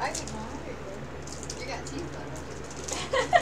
I think you got teeth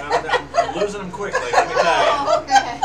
I'm losing them quickly, let me tell you. Oh, okay.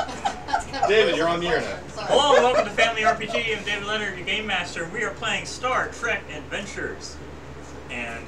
That's kind of David, you're on the internet. Hello and welcome to Family RPG. I'm David Leonard, your Game Master. We are playing Star Trek Adventures. And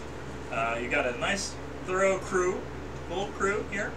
you got a nice, thorough crew, full crew here.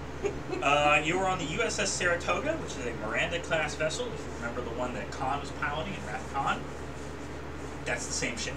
You were on the USS Saratoga, which is a Miranda-class vessel. If you remember the one that Khan was piloting in Wrath Khan. That's the same ship.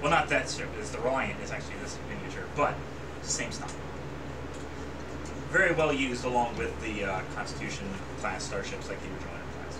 Well, not that ship. It's the Reliant. It's actually this miniature, but it's the same stuff. Very well used along with the Constitution-class starships like the original Enterprise.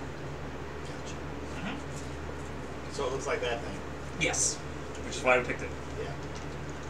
Gotcha. So it looks like that thing. Yes, which is why we picked it. Yeah.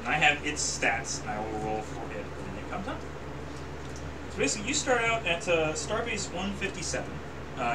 And I have its stats, and I will roll for it when it comes up. So basically, you start out at Starbase 157.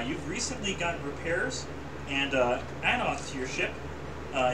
You've recently gotten repairs and add-ons to your ship.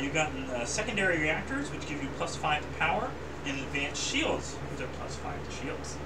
You've gotten secondary reactors, which give you +5 to power, and advanced shields, which are +5 to shields.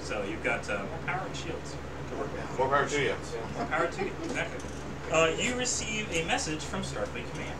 So you've got more power and shields to work with. More power to you. More power to you, exactly. You receive a message from Starfleet Command.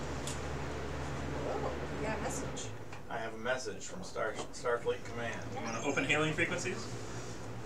Oh, you got a message. I have a message from Starfleet Command. You want to open hailing frequencies?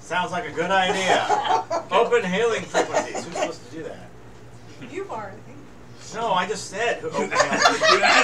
Sounds like a good idea. Open hailing frequencies. Who's supposed to do that? You are, I think. No, I just said who open You asked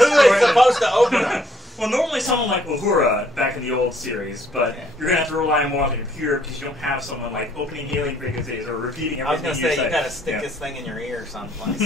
Who is for it. supposed to open them? Well, normally someone like Uhura back in the old series, but you're going to have to rely more on the computer because you don't have someone like opening hailing frequencies or repeating I was everything going to say, you you got to stick this thing in your ear someplace.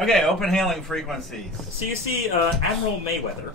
Okay, open hailing frequencies. So you see Admiral Mayweather.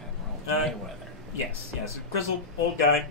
Admiral Mayweather. Yes, a grizzled old guy.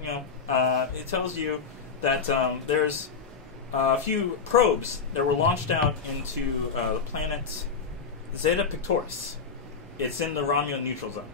It tells you that there's a few probes that were launched out into the planet Zeta Pictoris. It's in the Romulan neutral zone,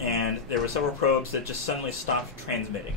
and there were several probes that just suddenly stopped transmitting,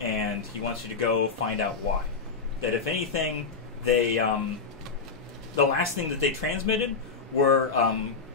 and he wants you to go find out why. That if anything, they the last thing that they transmitted were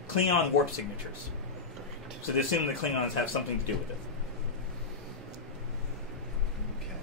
Klingon warp signatures. So they assume the Klingons have something to do with it. Okay.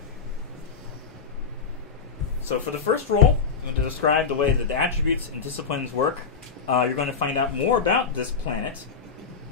So for the first roll, I'm going to describe the way that the attributes and disciplines work. You're going to find out more about this planet.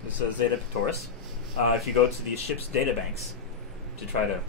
This is Zeta Pictoris. If you go to the ship's databanks to try to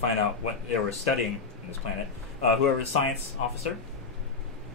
find out what they were studying in this planet. Whoever's science officer.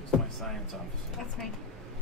Who's my science officer? That's me.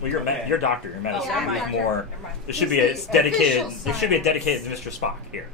Well, you're Okay. you're doctor. Your medicine Yeah, I'm is doctor. more. Never mind. There should Who's be a the dedicated. official There should be a science? dedicated Mr. Spock here.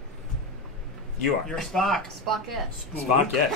You are. You're Spock. Spockette. Spock, yes.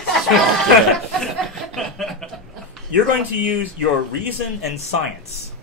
You're going to use your reason and science.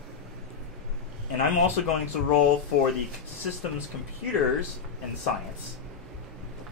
And I'm also going to roll for the systems, computers, and science.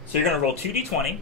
So you're going to roll 2d20.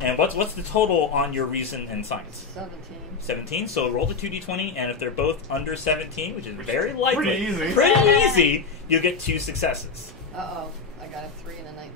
And what's the total on your reason and science? 17. 17. So roll the 2d20, and if they're both under 17, which is very likely, Pretty easy, you'll get 2 successes. Uh-oh. I got a 3 and a 19.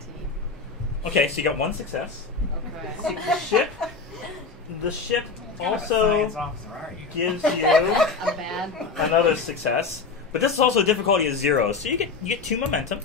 Okay, so you got 1 success. Okay. The ship What kind of a also science officer are you? gives you A bad one. another success. But this is also a difficulty of 0, so you get 2 momentum.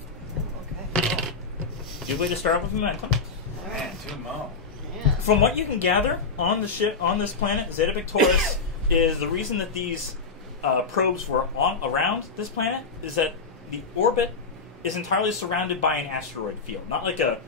Okay. Good way to start with momentum. Man, 2 mo. Yeah. From what you can gather on the ship, on this planet, Zeta Pictoris, is the reason that these probes were around this planet is that the orbit is entirely surrounded by an asteroid field, not like a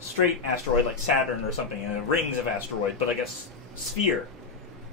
straight asteroid like Saturn or something, and rings of asteroids, but like a sphere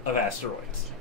of asteroids.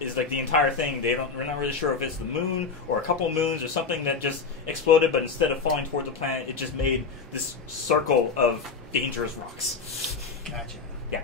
Is like the entire thing. We're not really sure if it's the moon or a couple of moons or something that just exploded, but instead of falling toward the planet, it just made this circle of dangerous rocks. Gotcha. Yeah.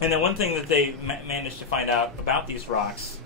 And then one thing that they managed to find out about these rocks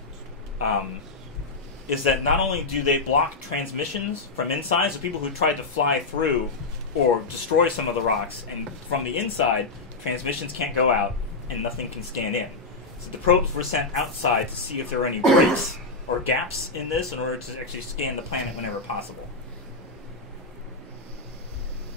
is that not only do they block transmissions from inside, so people who tried to fly through or destroy some of the rocks, and from the inside, transmissions can't go out and nothing can scan in. So the probes were sent outside to see if there were any breaks or gaps in this in order to actually scan the planet whenever possible.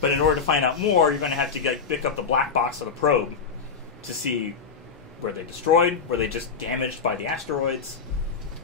But in order to find out more, you're going to have to pick up the black box of the probe to see were they destroyed, were they just damaged by the asteroids.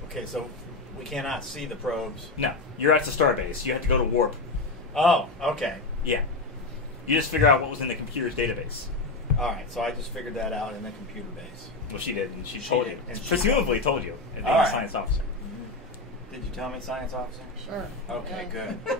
Okay, so we cannot see the probes. No, you're at the starbase. You have to go to warp. Oh, okay. Yeah. You just figure out what was in the computer's database. All right, so I just figured that out in the computer base. Well, she did, and she She told did, you. and she Presumably told you, as being All a right. science officer. Did you tell me, science officer? Sure. Okay, Yeah. good.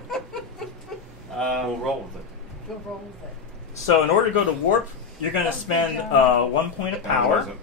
We'll roll with it. We'll roll with it. So in order to go to warp, you're going to spend 1 point of power. So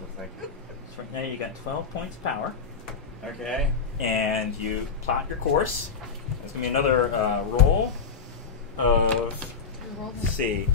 right now you got 12 points of power. Okay. And you plot your course. There's going to be another roll of, let's see,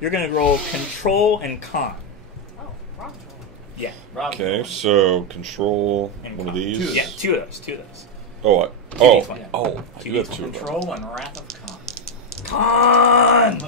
you're going to roll control and con. Oh, wrong roll. Yeah. Okay, so control And one of con. these. Yeah, two of those. Oh, D20. I do have two of them. Control and Wrath of Khan. Con!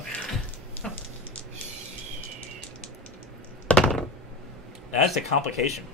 That's a complication.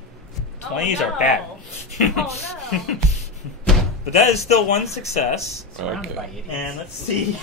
20s are bad. Oh no. But that is still one success. Surrounded by Okay. idiots. And let's see.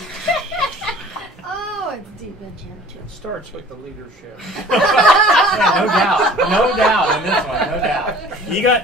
Oh, it's deep in here. It starts with the leadership. Yeah, no doubt. No doubt in this one. No doubt.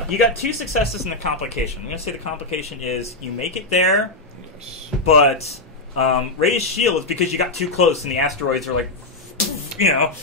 You got two successes in the complication. I'm going to say the complication is you make it there, Yes. but raise shields because you got too close and the asteroids are like, you know.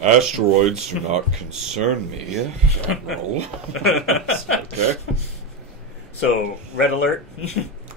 Asteroids do not concern me, General. Okay. So red alert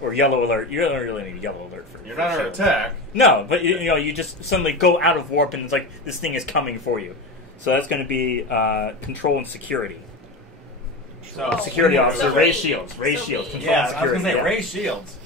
or yellow alert. You don't really need a yellow alert for. You're not for under attack. No, but you know you just suddenly go out of warp and it's like this thing is coming for you. So that's going to be control and security. So, Security officer, So raise me. shields, raise So shields, me. control Yeah, and I was security. going to say, yeah. raise shields.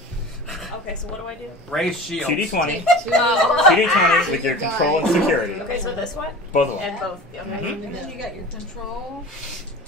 Okay, so what do I do? Raise shields. 2d20, Oh. 2d20 with your control and security. Okay, so this one? Both of them. And both. Okay. Mhm. And then you got your control.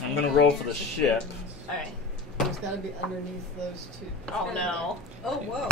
I'm going to roll for the ship. Alright. It's got to be underneath those two. Oh no. Oh, whoa.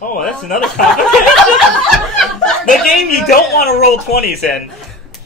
Oh, that's another complication. The game you don't want to roll 20s in.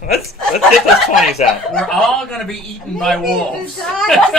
Let's get those 20s out. We're all going to be eaten by wolves.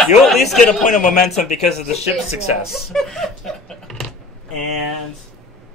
You'll at least get a point of momentum because of the ship's success. And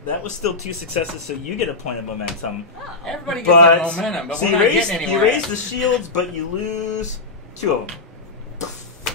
that was still two successes, so you get a point of momentum. Everybody gets But, that momentum, but so we're you not raise, getting you anywhere. raise the shields, but you lose two of them.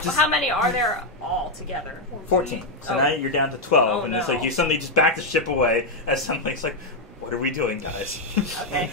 Well, how many are there all together? 14. So Oh. now you're down to 12, Oh, and it's no. like you suddenly just back the ship away, as suddenly it's like, what are we doing, guys? Okay.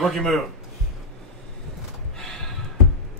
Rookie move.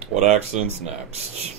What accident's next?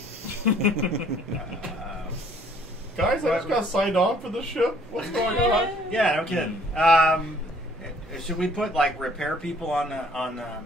Guys, I just got signed on for the ship. What's going on? Yeah, no kidding. Should we put like repair people on the?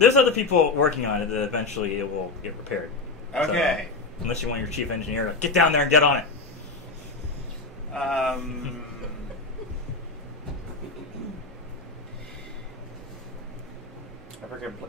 There's other people working on it that eventually it will get repaired. Okay. So, unless you want your chief engineer to get down there and get on it.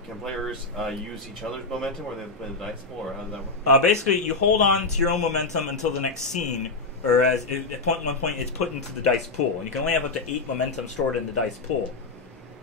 Can players use each other's momentum, or they play the dice pool, or how does that work? Basically, you hold on to your own momentum until the next scene, or at one point it's put into the dice pool. And you can only have up to 8 momentum stored in the dice pool.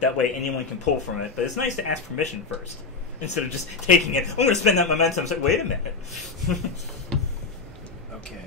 That way anyone can pull from it. But it's nice to ask permission first, instead of just taking it. I'm going to spend that momentum. It's like, wait a minute. Okay.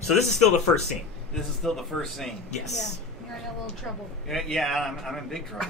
So this is still the first scene. This is still the first scene. Yes. You're in a little trouble. Yeah, I'm in big trouble.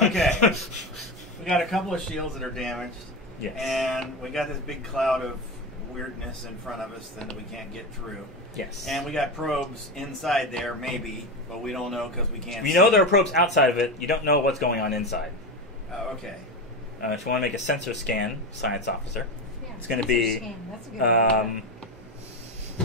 Okay. We got a couple of shields that are damaged. Yes. And we got this big cloud of weirdness in front of us that we can't get through. Yes. And we got probes inside there, maybe, but we don't know because we can't We see. know there are probes outside of it. You don't know what's going on inside. Oh, okay. If you want to make a sensor scan, science officer, Yeah, it's going to be that's a good idea.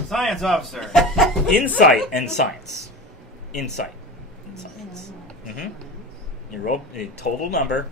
Science officer. insight and science. Insight and science. Mm-hmm. You roll a total number.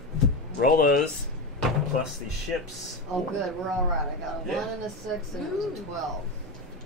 Roll those plus the ships. Oh, good. We're all right. I got a Yeah. 1 and a 6, and it was a 12.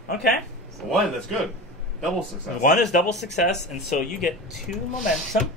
Okay. One, that's good. Double success. One is double success, and so you get 2 momentum.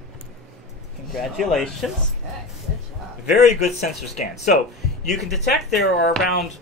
Congratulations. Okay, good job. Very good sensor scan. So you can detect there are around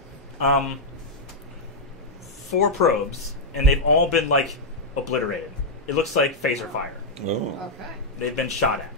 4 probes, and they've all been like obliterated. It looks like phaser fire. Oh. Okay. They've been shot at.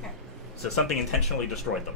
Okay. So something intentionally destroyed them.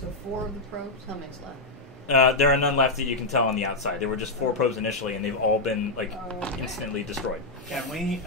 So 4 of the probes. How many's left? There are none left that you can tell on the outside. There were just 4 probes initially, and they've all been like Okay. instantly destroyed. Can we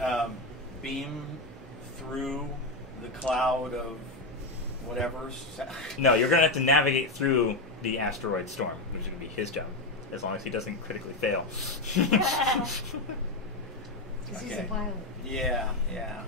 beam through the cloud of whatever? No, you're going to have to navigate through the asteroid storm, which is going to be his job, as long as he doesn't critically fail. Because he's a Okay. pilot. Yeah, yeah.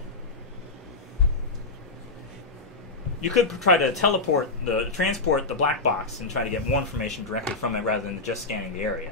You could try to transport the black box and try to get more information directly from it rather than just scanning the area.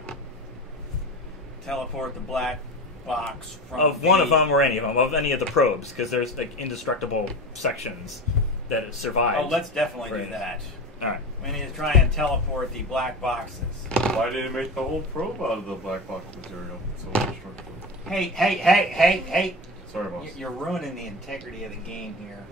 teleport the black box from Of one of them or any of them, of any of the probes, because there's like indestructible sections that have survived. Oh, let's definitely do Right. that. All right. We need to try and teleport the black boxes. Why did it make the whole probe out of the black box material? It's so indestructible. Hey! Sorry, boss. You're ruining the integrity of the game here.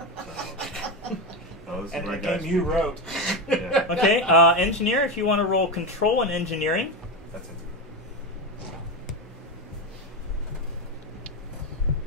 Oh, this is And my the guy's game you speaking. wrote. Yeah, Okay, engineer, if you want to roll control and engineering. that's it.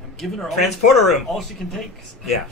I'm giving her Transporter room. all she can take. Yeah.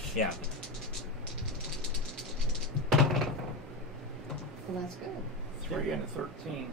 Well, that's good. 3 and a 13.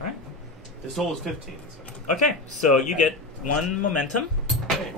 All right. This hole is 15. So. Okay, so you get 1 momentum. Hey,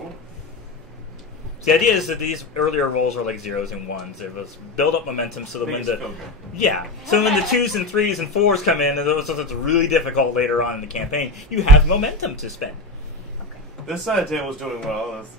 So the idea is that these earlier rolls are like 0s and 1s. It was build up momentum so that when biggest the feel good. so when the 2s and 3s and 4s come in, and those it's really difficult later on in the campaign, you have momentum to spend. This side of the table's doing well. That's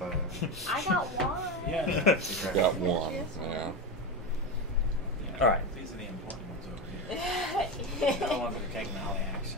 I got one. Yeah. Got one. Yeah. All right. These are the important ones over here. They're the ones that are taking all the action.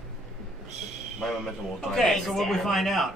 My momentum will. Okay, so what we find out?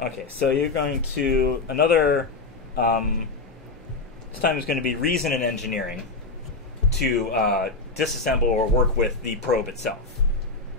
Okay, so you're going to another. This time is going to be reason and engineering to disassemble or work with the probe itself,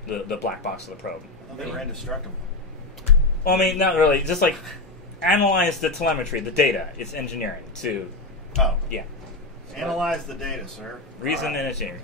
the black box of the probe. I thought they were indestructible. Well, I mean, not really. Just like analyze the telemetry, the data. It's engineering to Oh. yeah, Analyze the data, sir. reason All right. and engineering.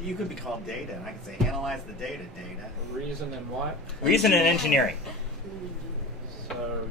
You could be called data, and I could say analyze the data. Reason and what? Reason and engineering. So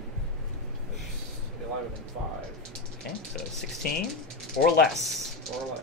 it's 11 and 5. Okay, so 16 or less. Or less.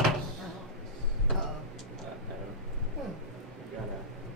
Uh-oh. No. You gotta.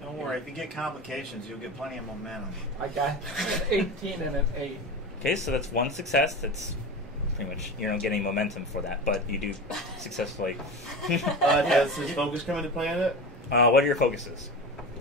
Don't worry, if you get complications, you'll get plenty of momentum. I got an 18 and an 8. Okay, so that's 1 success. That's pretty much you don't get any momentum for that, but you do successfully. Does his focus come into play on it? What are your focuses?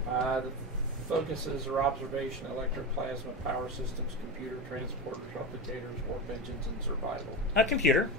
The focuses are observation, electric plasma, power systems, computer, transporters, replicators, warp engines, and survival. A computer.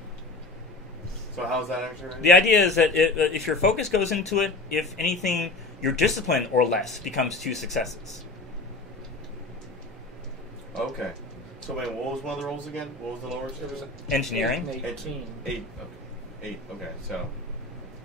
So how's that actually? The idea is that if your focus goes into it, if anything, your discipline or less becomes 2 successes. Okay. So wait, what was one of the rolls again? What was the lower? It was an Engineering? 8 and 18. 8. Okay. 8. Okay. So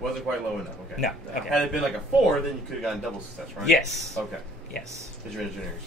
wasn't quite low enough. Okay. No. Okay. Had it been like a 4, then you could have gotten double success, right? Yes. Okay. Yes. Because your engineering's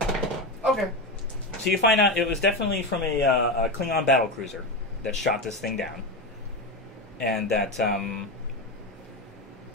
5. Okay. So you find out it was definitely from a Klingon battle cruiser that shot this thing down, and that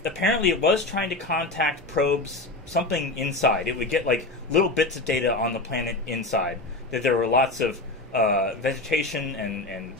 apparently it was trying to contact probes, something inside. It would get like little bits of data on the planet inside. That there were lots of vegetation and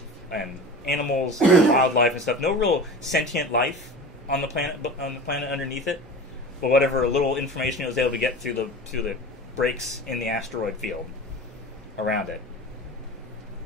animals, and wildlife and stuff. No real sentient life on the planet underneath it, but whatever little information it was able to get through the breaks in the asteroid field around it.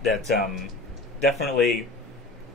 That definitely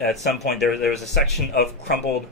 at some point there was a section of crumbled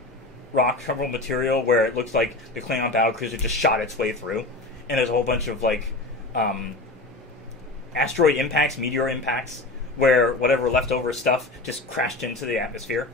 material where it looks like the Klingon battlecruiser just shot its way through, and there's a whole bunch of like asteroid impacts, meteor impacts, where whatever leftover stuff just crashed into the atmosphere.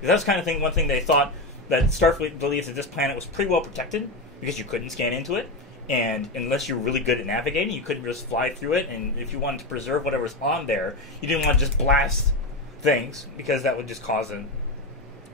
That's kind of thing. One thing they thought that Starfleet believes that this planet was pretty well protected because you couldn't scan into it, and unless you're really good at navigating, you couldn't just fly through it. And if you wanted to preserve whatever's on there, you didn't want to just blast things because that would just cause an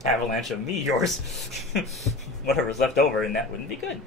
avalanche of meteors, whatever's left over, and that wouldn't be good.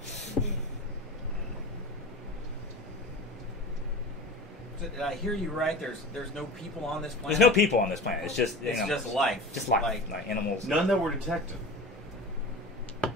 So did I hear you right? There's no people on this planet. There's no people on this planet. It's just It's animals. just life. Just life, like animals. None that were detected.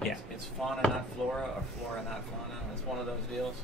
Yeah. It's fauna, not flora, or flora, not fauna. It's one of those deals.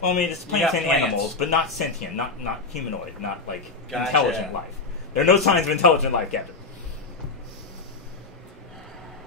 Well, I mean, it's You plants got and plants. animals, but not sentient, not humanoid, not like Gotcha. intelligent life. There are no signs of intelligent life, Captain.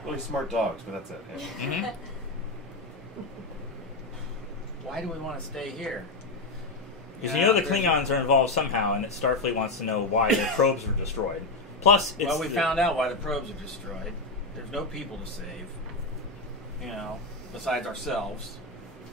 Really smart dogs, but that's it. Yeah. Mm-hmm. Why do we want to stay here? Because you know the Klingons are involved somehow, and that Starfleet wants to know why their probes were destroyed. Plus, it's Well, we found out why the probes are destroyed. There's no people to save. You know, besides ourselves.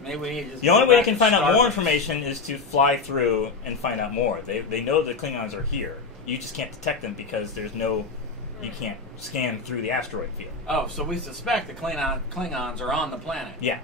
Maybe we need to just the go only way I back can to find out more Starbase. information is to fly through and find out more. They know the Klingons are here. You just can't detect them because there's no... You can't scan through the asteroid field. Oh, so we suspect the Klingons are on the planet. Yeah.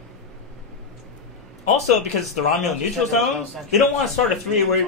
Also, because it's the Romulan neutral zone, they don't want to start a three-way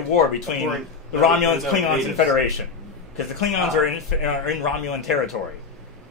war between the Romulans, Klingons, and Federation. Because the Klingons are in Romulan territory.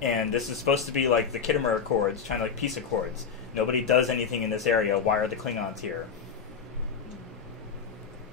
And this is supposed to be like the Khitomer Accords, trying to like peace accords. Nobody does anything in this area. Why are the Klingons here?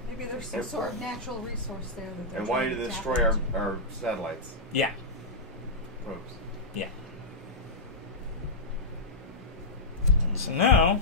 Maybe there's some sort of natural resource there that they're And why trying do to they tap destroy into. our satellites? Yeah. Probes. Yeah. So now,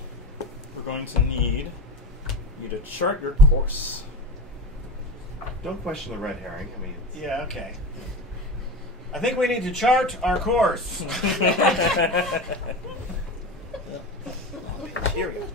we're going to need you to chart your course. Don't question the red herring. I mean, it's... Yeah, okay. I think we need to chart our course. Here we go.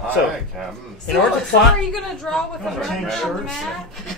All So- right, Captain. In order to So plot, are you going to draw with a Those are marker pink on the shirts.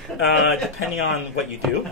map? depending on what you do,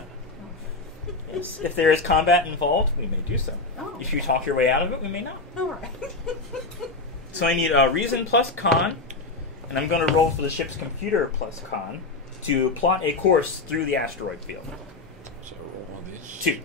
if there is combat involved, we may do so. Oh. If you talk your way out of it, we may not. All right. So I need a reason plus con, and I'm going to roll for the ship's computer plus con to plot a course through the asteroid field. So roll one of these. 2.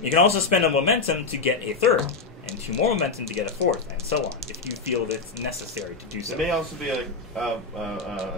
You can also spend a momentum to get a third, and 2 more momentum to get a fourth, and so on, if you feel that it's necessary to do so. There may also be a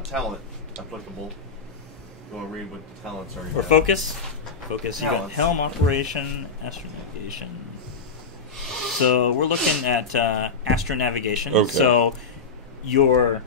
talent applicable. You want to read what the talents are? For focus, you got Talents. helm operation, astronavigation. So we're looking at astronavigation. Okay. So your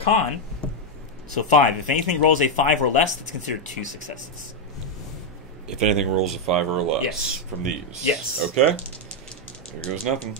con, so 5. If anything rolls a 5 or less, that's considered 2 successes. If anything rolls a 5 or less Yes. from these. Yes. Okay. There goes nothing.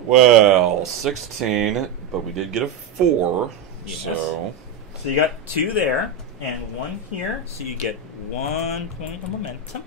Well, 16, but we did get a 4. Yes. So So you got 2 there and 1 here, so you get 1 point of momentum.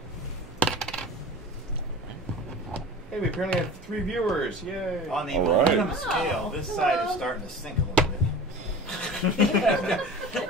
Hey, we apparently have 3 viewers. Yay! On the All right. momentum scale, this side is starting to sink a little bit.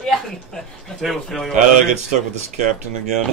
Yeah. The table's feeling how did I over. get stuck with this captain again?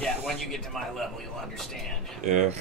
Yeah, when you get to my level, you'll understand. Yeah.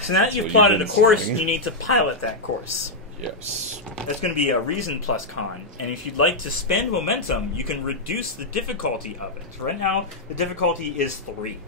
So now that So you've you've plotted a been course, saying. you need to pilot that course. Yes. That's going to be a reason plus con. And if you'd like to spend momentum, you can reduce the difficulty of it. Right now, the difficulty is 3.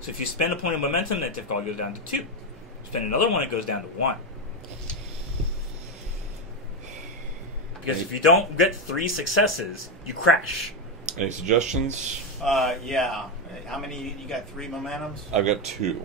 So if you spend a point of momentum, that difficulty goes down to 2. Spend another one, it goes down to 1. Because if you don't get 3 successes, you crash. Any suggestions? Yeah. How many? You got 3 momentums? I've got 2.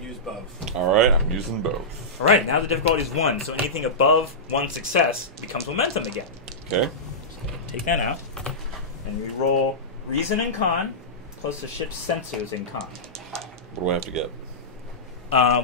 Use both. All right, I'm using both. All right, now the difficulty is 1. So anything above 1 success becomes momentum again. Okay. Take that out. And we roll reason and con, plus the ship's sensors in con. What do I have to get?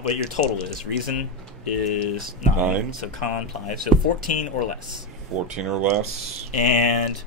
What your total is. Reason is 9. 9. So con 5. So 14 or less. 14 or less. And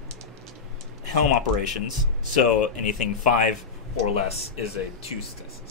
helm operations. So anything 5 or less is a 2 successes.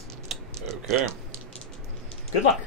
Okay. Good luck.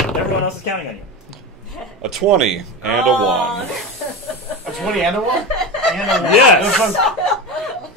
Everyone else is counting on you. A 20 and a 1. A 20 and a 1? And a Yes!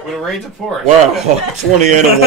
With a range of 4. Wow, 20 and a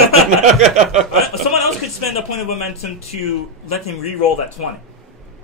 1. Someone else could spend a point of momentum to let him re-roll that 20.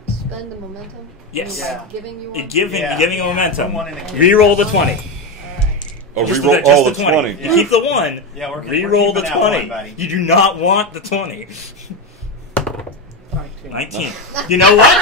Spend the momentum? Yes. You mean, Yeah. like giving you one? Yeah. Giving a momentum. Put one in the case. Re-roll the 20. Alright. Oh, Just reroll just the 20. You keep the 1. Yeah, we're Re-roll the keeping that one, 20. buddy. You do not want the 20. 19. 19. You know what?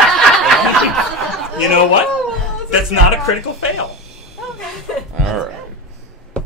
You know what? Oh, That's not a critical fail. Okay. All right.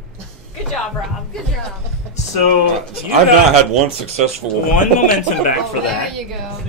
Good job, Rob. Good job. So you I've got not had one successful 1 momentum back Oh, for that. there you go.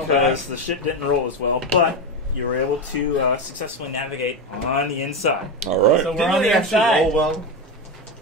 Because the ship didn't roll as well, but you were able to successfully navigate on the inside. All right. So we're Didn't on they the actually inside. roll well?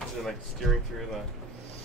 Is it like steering through the...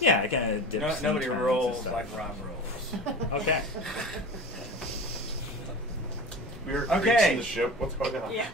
Yeah, it kind of dips. Nobody and turns rolls and stuff. like Rob rolls. Okay. We were Okay. creasing the ship. What's going on? Yeah.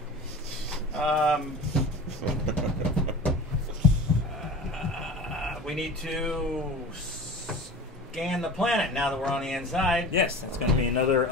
We need to scan the planet now that we're on the inside. Yes, that's going to be another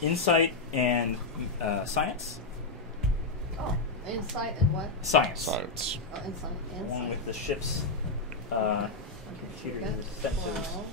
insight and science. Oh, insight and what? Science. Science. Oh, insight. Along Insight. with the ship's computer Okay. sensors. 12.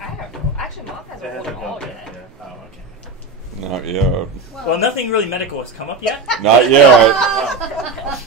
I have. Actually, Mom hasn't rolled at all yet. Oh, okay. Not yet. Well, nothing really medical has come up yet. Not yet.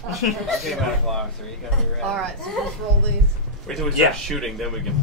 Okay, medical officer, you gotta be ready. All right, so just roll these. Wait till we start Yeah. shooting, then we can.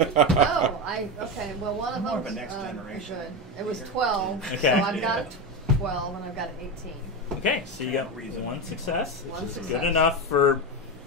Okay. Well, one of More of them. a next generation. Good. It was 12. Okay. So I've got 12 and I've got 18. Okay, so you got one success, which One is success. good enough for.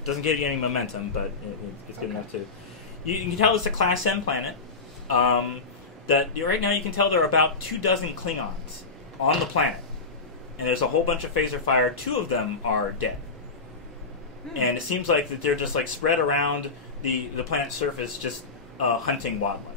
Doesn't give you any momentum, but it's good Okay. enough to. You can tell it's a Class M planet. That right now you can tell there are about 24 Klingons on the planet, and there's a whole bunch of phaser fire. 2 of them are dead, and it seems like that they're just like spread around the planet's surface, just hunting wildlife.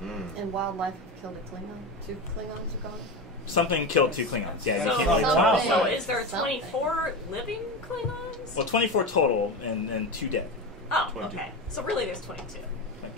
And wildlife have killed a Klingon. 2 Klingons are gone. Something killed 2 Klingons. Yeah, you So, can't really tell. Wow. so is there Something. 24 living Klingons? Well, 24 total, and 2 dead. Oh, 22. okay. So really, there's 22.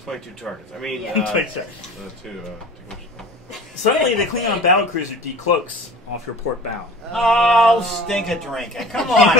22 targets. I mean, Yeah. 22. two. Suddenly, the Klingon battlecruiser decloaks off your port bow. Oh, stink a drink. Come on.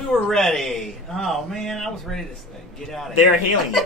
We were ready. Oh, man, I was ready to get out of They are here. hailing you.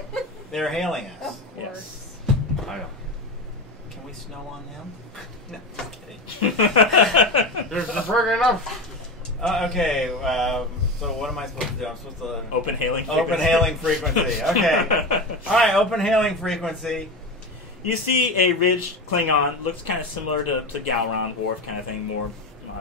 They're hailing us. Of course. I know. Can we snow on them? No, just kidding. There's the friggin' enough. Okay, so what am I supposed to do? I'm supposed to... Open hailing. Open hailing frequency. Okay. All right, open hailing frequency. You see a ridged Klingon, looks kind of similar to Gowron, Worf kind of thing, more,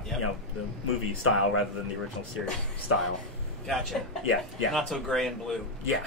Yep. the movie style rather than the original series style. Gotcha. Yeah. Not so gray and blue. Yeah.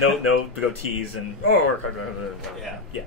No goatees and yeah.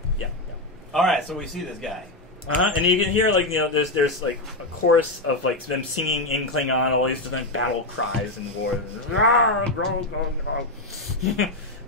All right, so we see this guy. And you can hear there's like a chorus of like them singing in Klingon, all these different battle cries and war.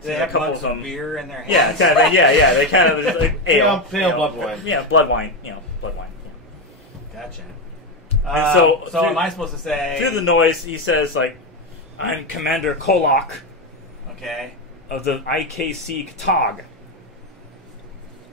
Do they have mugs of beer in their Yeah, hands? kind of. Yeah. They kind of like ale, Pale blood wine. Yeah, blood wine. Blood wine. Gotcha. And So through- am I supposed to say... Through the noise, he says like, "I'm Commander Kolak Okay. of the IKC Ktog.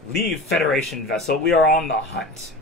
Leave Federation vessel. We are on the hunt."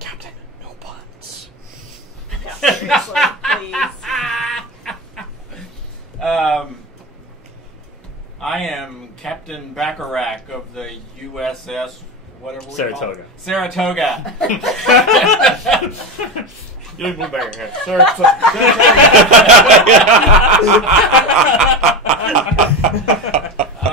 Captain, no puns. Yeah, seriously, please. I am Captain Bacharach of the USS... whatever we call it. Saratoga. You look blue back here.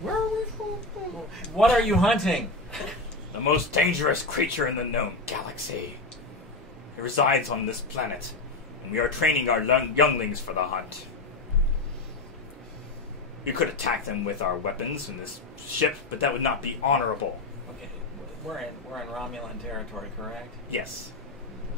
Where are we from? What are you hunting? The most dangerous creature in the known galaxy. It resides on this planet, and we are training our younglings for the hunt. We could attack them with our weapons in this ship, but that would not be honorable. Okay, we're in Romulan territory, correct? Yes.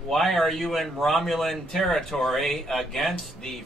Why are you in Romulan territory against the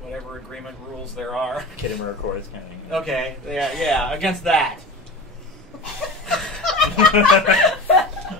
whatever agreement rules there are? Khitomer Accords kind of thing. Okay, yeah, against that.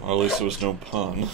Or at least there was no pun.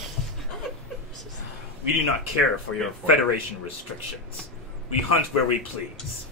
We do not care for your Federation restrictions. We hunt where we please.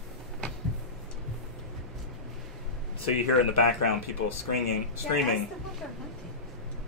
So you hear in the background people screaming. Yeah, ask them what they're hunting.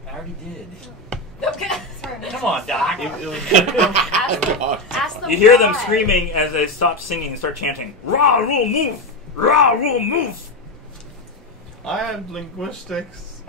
I already did. Okay. Sorry. Come on, Doc. Ask them You hear them why. screaming as they stop singing and start chanting, "Ra rule move! Ra rule move!" I have linguistics.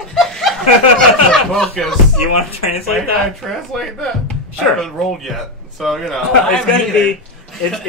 Focus. You want to translate I that? translate that? Sure. I haven't rolled yet, so you know. I It's haven't going to be.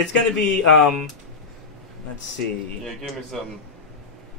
It's going to be. Let's see. Yeah, give me some.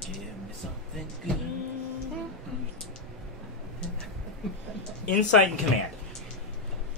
Give me something good. Insight and command.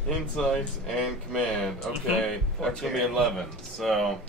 Insights and command. Okay, that's gonna be 11. So,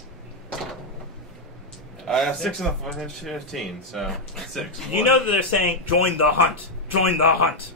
I have 6 and 15. So 6. You know that they're saying, "Join the hunt! Join the hunt!"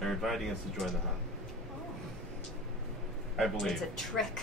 they're inviting us to join the hunt. I believe, It's a trick.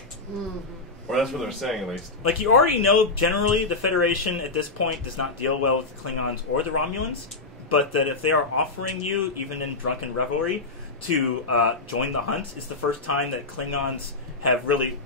or that's what they're saying at least. Like, you already know, generally, the Federation at this point does not deal well with the Klingons or the Romulans, but that if they are offering you, even in drunken revelry, to join the hunt, is the first time that Klingons have really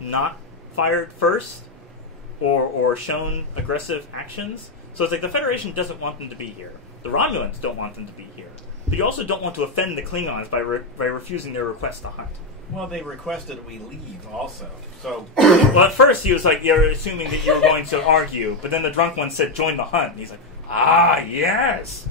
not fired first or shown aggressive actions. So it's like the Federation doesn't want them to be here. The Romulans don't want them to be here. But you also don't want to offend the Klingons by refusing their request to hunt. Well, they requested we leave also. So Well, at first he was like, you're assuming that you were going to argue, but then the drunk one said, "Join the hunt." And he's like, "Ah, yes.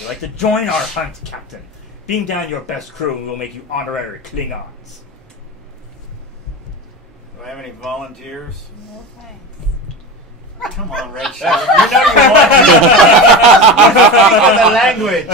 We'd like to join our hunt, Captain." Beam down your best crew and we'll make you honorary Klingons. Do I have any volunteers? No thanks. Come on, Red Shirt. You know you want to. You speak the language.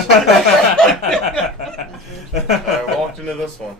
I walked into this one.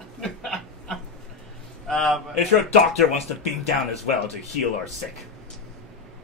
If your doctor wants to beam down as well to heal our sick.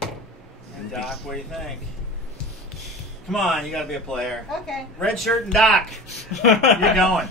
And Doc, what do you think? Come on, you gotta be a player. Okay. Red Shirt and Doc. You're going.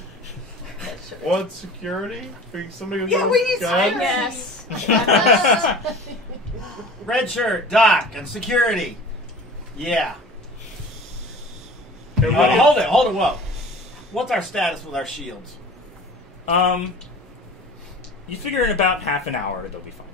What security? Somebody Yeah, we need guns? Yes. Red Shirt, Doc, and security. Yeah. Hold it, whoa. What's our status with our shields? You figure in about half an hour they'll be fine.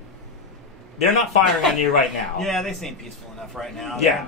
They're not firing on you right now. Yeah, they seem peaceful enough right now. Yeah.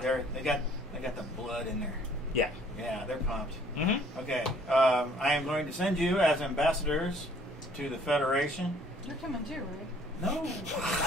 They got the blood in there. Yeah. Yeah, they're pumped. Mm-hmm. Okay, I am going to send you as ambassadors to the Federation. You're coming too, right? No.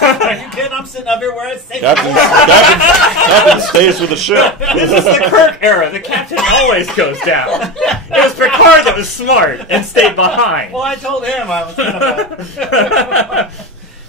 Are you kidding? I'm sitting up here where it's safe. Captain stays with the ship. This is the Kirk era. The captain always goes down. It was Picard that was smart and stayed behind. Well, I told him I was going to.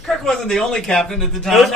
Kirk wasn't the only captain at the time. It was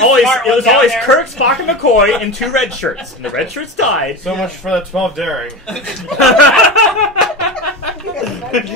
always Kirk. Kirk, Spock, and McCoy, and 2 red shirts. And the red shirts died. So much for the 12 daring.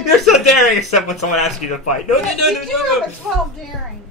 You're so daring, except when someone asks you to fight. No. You have a 12 daring.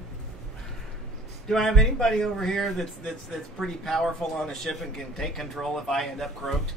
Do I have anybody over here that's pretty powerful on the ship and can take control if I end up croaked?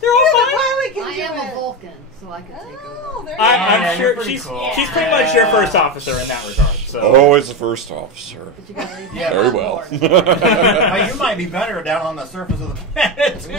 They're all fine. Pilot can I do am it. a Vulcan, so I can take Oh, over. there you go. I'm sure pretty she's cool. she's pretty much your first officer in that regard. So. Always the first officer. But you gotta leave Yeah, me Very on well. board. Well, you might be better down on the surface of the planet too.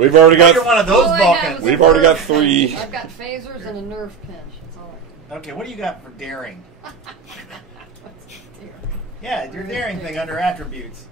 We've already You're got. one of those All I have Vulcans. is We've a already got nerve 3. pinch. I've got phasers and a nerve pinch. That's all I Okay, what do you got for daring? got. What's dear? Yeah, your daring thing under attributes.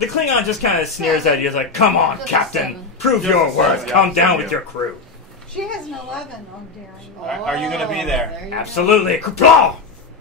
The Klingon just kind of sneers at you. He's like, "Come on, Just a Captain, 7. prove Just your a 7, worth. yeah, Come down yeah. with your crew." She has an 11 on daring. Are you gonna be there? you go. Absolutely, Kapla!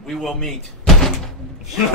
We will meet. No.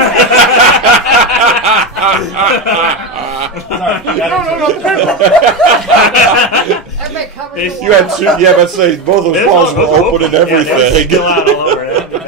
Everybody cover They- your You had walls. 2. Yeah, let's say both of those balls were open and Yeah, they were everything. still out all over. That would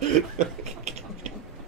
be bad.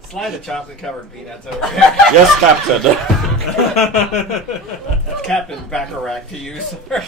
Slide the chocolate covered peanuts over here. Yes, Captain. That's Captain Bacharach to you, sir.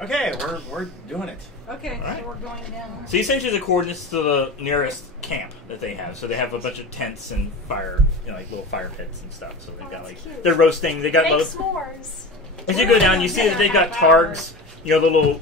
Okay, we're doing it. Okay, All right. so we're going down. So he sends you the coordinates to the nearest camp that they have. So they have a bunch of tents and fire, like little fire pits and stuff. So they've got that's cute. they're roasting. They got Make both. s'mores. As you go down, you see that they got targs. Little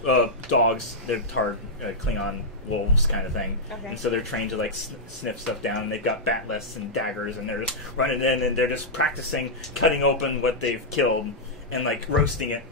dogs. They're targ Klingon wolves kind of thing. Okay. And so they're trained to like sniff stuff down. And they've got bat'leths and daggers, and they're just running in and they're just practicing cutting open what they've killed and like roasting it.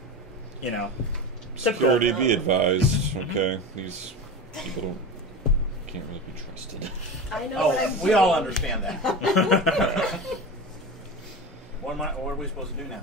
Security be advised. Okay, these people can't really be trusted. I know what I'm Oh, we all doing. understand that. What are we supposed to do now?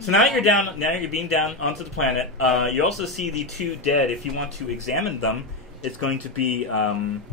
So now you're down. Now you're being down onto the planet. You also see the 2 dead. If you want to examine them, it's going to be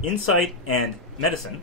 insight and medicine.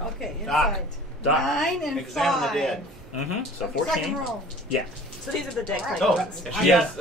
Okay, Doc. inside. Doc. 9 and Examine 5. the dead. Mm-hmm. So Okay, 14. second roll. Yeah. So these are the dead Alright. Oh, Klingons. and she has.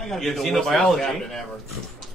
I gotta You be have the wussiest xenobiology. captain ever.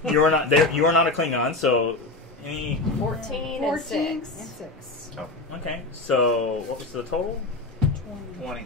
You are not there. You are not a Klingon. So any. 14 and 14 6. and 6. Okay. So what was the total? 20.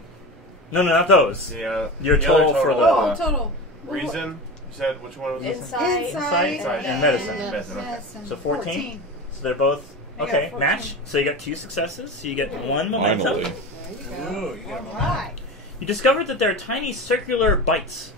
No, not those. Yeah. Your the other total for the- Oh, total. reason. You said which one was this? Insight. Inside Inside and medicine. Medicine, okay. medicine. So 14? So they're both I got okay. 14. Match. So you got 2 successes. So you get 1 momentum. Finally. There you go. Ooh, you got All one. right. You discovered that there are tiny circular bites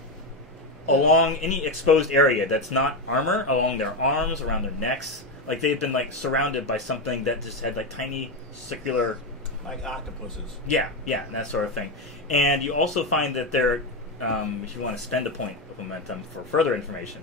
along any exposed area that's not armor, along their arms, around their necks. Like they've been like surrounded by something that just had like tiny circular, Like octopuses. yeah, that sort of thing. And you also find that there, if you want to spend a point of momentum for further information.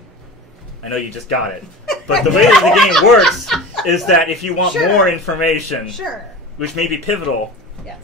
I know you just got it, but the way that the game works is that if you want Sure. more information, Sure. which may be pivotal, Yes.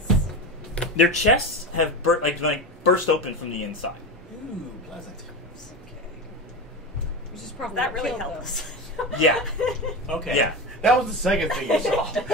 their chests have burst open from the inside. Ooh, pleasant. Which is probably That what really killed helps. Yeah, Okay. yeah. That was the second thing you saw. Like,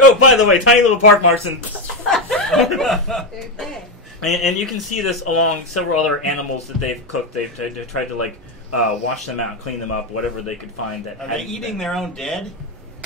oh, by the way, tiny little park marks and them. Okay. And you can see this along several other animals that they've cooked. They've tried to like wash them out, clean them up, whatever they could find. That Are they eating their own dead?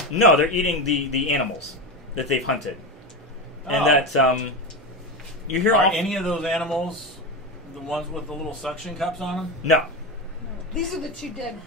No, they're eating the animals that they've hunted. And Oh. that you hear Are all any of those animals the ones with the little suction cups on them? no. These are the 2 dead.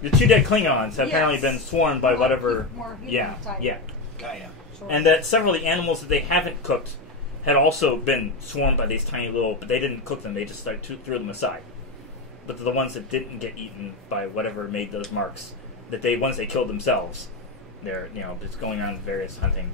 The 2 dead Klingons have Yes. apparently been sworn by whatever. More human Yeah, type. yeah. Got ya. Sure. And that several of the animals that they haven't cooked had also been swarmed by these tiny little, but they didn't cook them. They just like threw them aside. But the ones that didn't get eaten by whatever made those marks, once they killed themselves, they're just going on various hunting.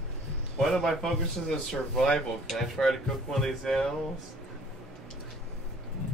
One of my focuses is survival. Can I try to cook one of these animals?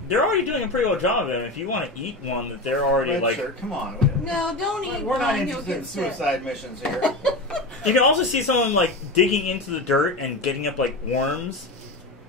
They're already doing a pretty good job of it. If you want to eat one that they're already Red like, shirt, come on. No, don't eat We're not one, you'll interested in get sick. suicide missions here. you can also see someone like digging into the dirt and getting up like worms,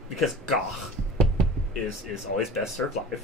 because gah is always best served live. Okay.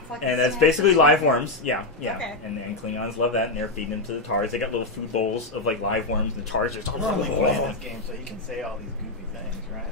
It's like And a that's snack basically or live something. worms. Yeah. Okay. And Klingons love that, and they're feeding them to the TARS. They got little food bowls of like live worms, and the TARS just We're only playing this game so you can say all these goofy things, right?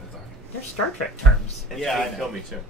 That's all right. They're Star Trek terms. It's Yeah, gonna I know. kill me too.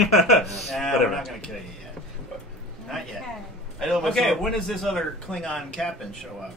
Nah, Whatever. we're not going to kill you yet. Not yet. Okay. I know Okay, myself. when does this other Klingon captain show up?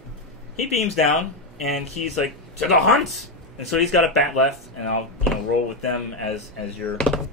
He beams down, and he's like, "To the hunt!" And so he's got a bat left, and I'll roll with them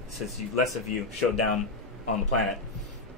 since less of you showed down on the planet.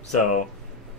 So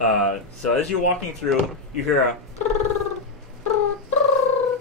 as you're walking through, you hear a.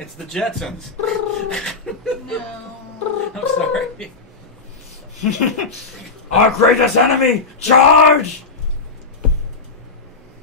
It's the Jetsons. No. I'm sorry. Our greatest enemy, charge!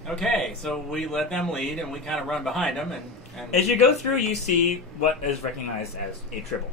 Okay, so we let them lead, and we kind of run behind them, and As you go through, you see what is recognized as a tribble.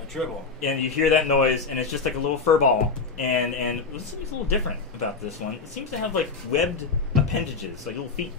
a tribble. And you hear that noise, and it's just like a little fur ball. And something's a little different about this one. It seems to have like webbed appendages, like little feet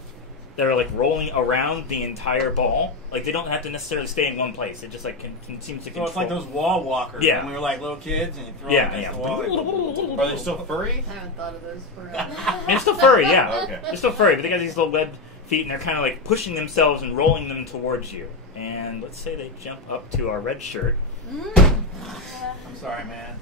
that are like rolling around the entire ball. Like they don't have to necessarily stay in one place. It just like seems to So control. it's like those wall walkers Yeah. when we were like little kids, and you throw Yeah, them against yeah. the wall. Are they still furry? I haven't thought of those for And it's still furry, yeah. Okay. They're still furry, but they got these little webbed feet, and they're kind of like pushing themselves and rolling them towards you. And let's say they jump up to our red shirt. I'm sorry, man.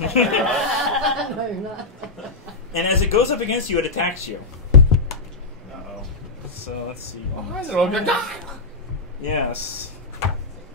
No, you're not. And as it goes up against you, it attacks you. Uh-oh. So let's see. Yes.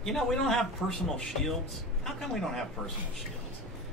You know, we don't have personal shields. How come we don't have personal shields?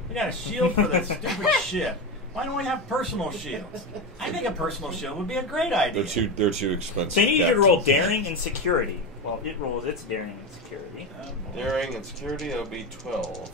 We got a shield for that stupid ship. Why don't we have personal shields? I think a personal shield would be a great idea. They're too expensive. They need you to Captain. roll daring and security. Well, it rolls its daring and security. Daring and security, that'll be 12.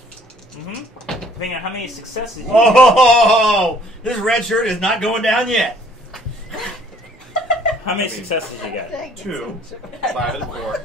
Mm-hmm. Depending on how many successes you Oh, this red shirt is not going down yet. How many successes you got? 2, 5, and 4.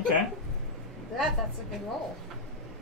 Okay. That's a good roll.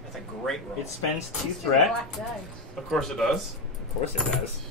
That's a great roll. It spends 2 Let's do threat. black dice. Of course it does. Of course it does.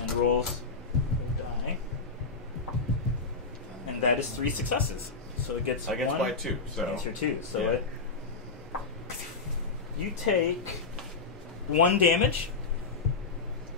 And rolls a die. And that is 3 successes. So it gets Against 1. my 2, so. Against your 2. So Yeah. you take 1 damage.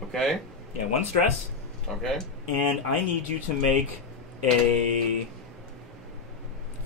Okay. Yeah, 1 stress. Okay. And I need you to make a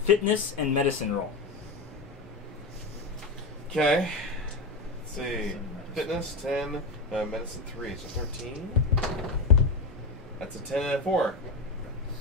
fitness and medicine roll. Okay. Let's see. Fitness 10, medicine 3, so 13. That's a 10 and a 4.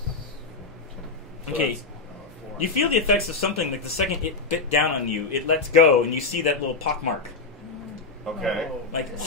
So Okay. that's- You feel the effects of something like the second it bit down on you, it lets go, and you see that little pockmark. Okay. Like it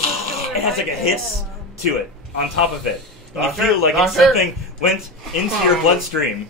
has like a hiss to it on top of it. And you Doctor? feel like if Doctor? something went into your bloodstream.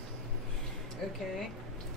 Okay.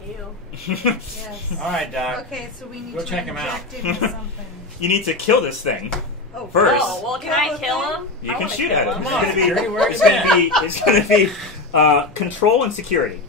Ew. Yes. All right, Doc. Okay, so we need Go to check him out. inject him with something. You need to kill this thing Oh, first. Oh, well, can I kill him? You I can wanna shoot kill at it. him. It's Come on, gonna be Security, where it's you gonna at? be it's gonna be control and security.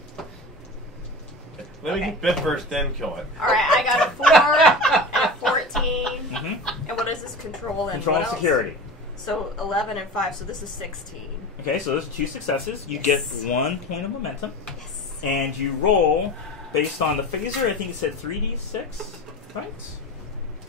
Let me get bit first, then kill it. All right, I got a 4 and a 14. Mm-hmm. And what is this? Control and Control what and else? security. So 11 and 5, so this is 16. Okay, so those are 2 successes. You Yes. get 1 point of momentum, Yes. and you roll based on the phaser. I think it said 3d6, right?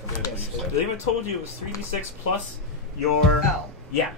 I believe that's what you They said. even told you it was 3d6 plus your Oh, yeah.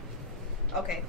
okay.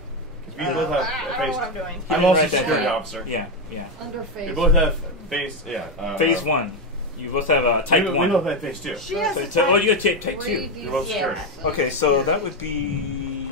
We both have I don't know face. what I'm doing. I'm You also write that security down. officer. Yeah, yeah. Under phase. We both have face. Yeah. Phase 1. You both have type we 1. both have phase 2. She has a Oh, type you got type 2. 3D. You're both Yeah. security. Okay, so that would be...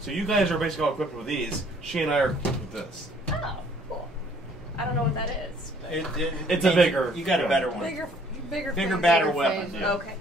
So you guys are basically all equipped with these. She and I are equipped with this. Oh, cool. I don't know what that is. It's a bigger. You got a better one. Bigger, Bigger, phase. better Bigger weapon. phase. Yeah. Okay.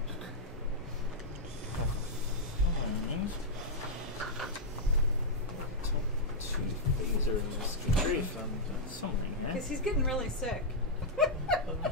Two phasers. Grief. Somewhere in here. Because he's getting really sick.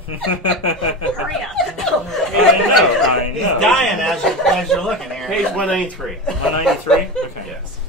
Hurry up. I know. He's dying as you're looking here. Page 193. 193? Okay. Yes.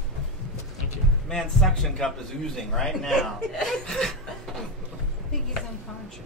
Okay. Man's suction cup is oozing right now. I think he's unconscious.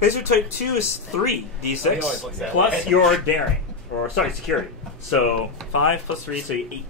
Phaser type 2 is 3 Oh, he always d6 looks that plus way. your daring. Or, sorry, security. So 5 plus 3, so 8.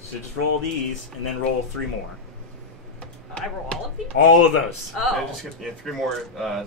So just roll these and then roll 3 more. I roll all of these? All of those. Oh. Just get 3 more. Or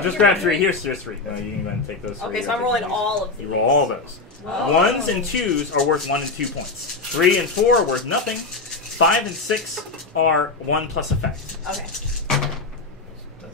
just grab 3. Here's 3. No, you can go and take those 3. Okay, so I'm rolling all of these. You roll all of those. Oh. 1s and 2s are worth 1 and 2 points. 3 and 4 are worth nothing. 5 and 6 are 1 plus effect. Okay.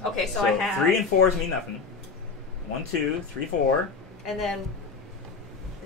Okay, so I have... 3 and 4s mean nothing. 1, 2, 3, 4. And then...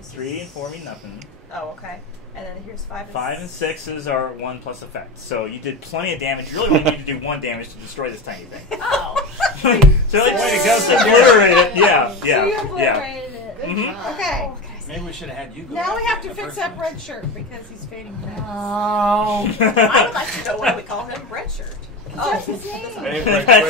3 and 4 mean nothing. Oh, okay. And then here's 5 and 5 and 6s are 1 plus effect. So you did plenty of damage. You really only need to do 1 damage to destroy this tiny thing. Oh. So the only way to go is to obliterate it. Yeah, So you yeah, yeah. obliterated it. Mhm. Okay. Maybe we should have had you go. Now we after have to the fix first that one. red shirt because he's fading fast. I would like to know why we call him Red Shirt. Oh, That's his name. Red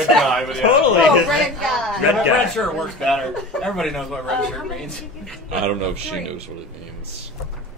guy, but yeah. Totally. Oh, red guy. Red But guy. red shirt works better. Everybody knows what red shirt means. I don't know if she 3. knows what it means.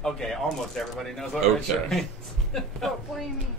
Okay, almost everybody knows what red shirt Okay. means. What do you mean?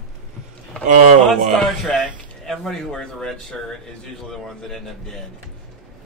Oh, On wow. Star Trek, everybody who wears a red shirt is usually the ones that end up dead.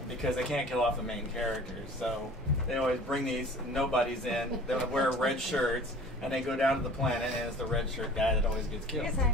Because they can't kill off the main characters. So they always bring these nobodies in. They wear red shirts, and they go down to the planet, and it's the red shirt guy that always gets killed. Yes, I.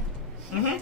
Mm-hmm.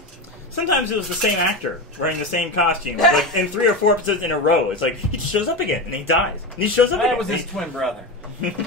Sometimes it was the same actor wearing the same costume, like in 3 or 4 episodes in a row. It's like he just shows up again and he dies, and he shows up again. That was his twin brother. Maybe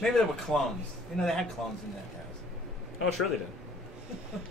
they were clones. You know, they had clones in that house. Oh, sure they did.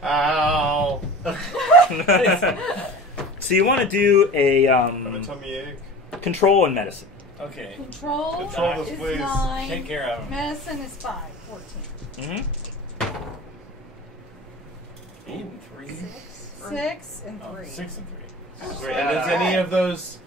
Ow. So you want to do a I'm a tummy ache. control in medicine. Okay, Control Control this, is please. 9. take care of him. Medicine is 5. 14. Mm-hmm. 8 and 3. 6 and Oh, 3. 6 and 3. Great. And does any of those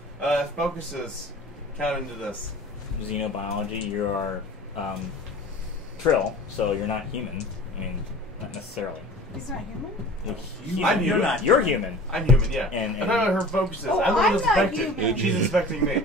focuses count into this? Xenobiology, you are Trill, so you're not human. I mean, not necessarily. He's not human? I'm You're human. not. You're human. I'm human, yeah. And- I don't know what her focus is. Oh, I'm the one I'm that's not infected. human. She's inspecting me.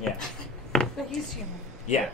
Yeah. But he's human. Yeah.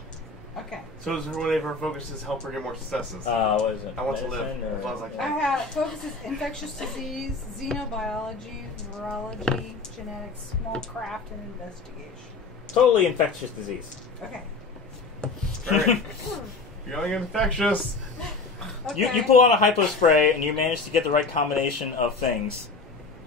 Okay. So does one of her focuses help her get more successes? What is it? I want to live Medicine or- as long as I I can. have focuses infectious disease, xenobiology, virology, genetics, small craft, and investigation. Totally infectious disease. Okay. Great. You're going infectious. Okay. You pull out a hypo spray and you manage to get the right combination of things.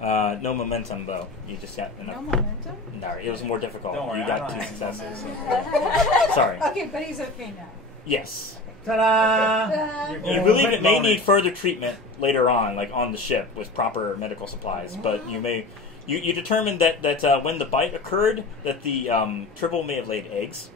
No momentum though. You just got enough. No momentum? No, it was more difficult. Don't worry, you I got don't 2 have successes. momentum. Sorry. Okay, but he's okay now. Yes. Ta-da! You believe it may need further treatment later on, like on the ship with proper medical supplies. But you may, you determined that when the bite occurred, that the Tribble may have laid eggs,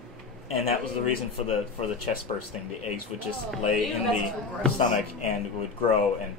and that was the reason for the chest bursting. The eggs would just lay in that's so the gross. stomach and it would grow and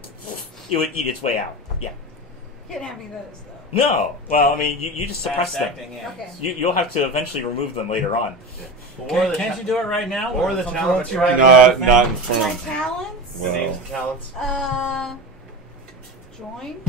it would eat its way out. Yeah. Can't have any of those, though. No. Well, I mean, you just suppress Fast them. acting, yeah. Okay. You'll have to eventually remove them later on. Can't you do it right now? Or the Some talents sort of you have. thing? Not in My front. talents? The names and talents. Join.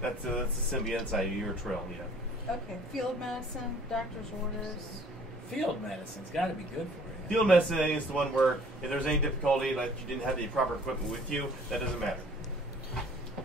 That's the symbiote side. You're a Trill, yeah. Okay. Field medicine, doctor's orders. Field medicine's got to be good for you. Field medicine is the one where if there's any difficulty, like you didn't have the proper equipment with you, that doesn't matter.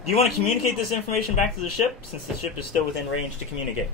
Do you want to communicate this information back to the ship, since the ship is still within range to communicate?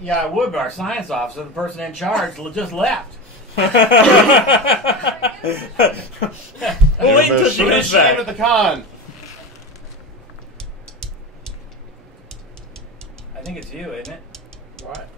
Yeah, I would, but our science officer, the person in charge, just left. We'll wait until she Who's gets shame back. at the con? I think it's you, isn't it? What?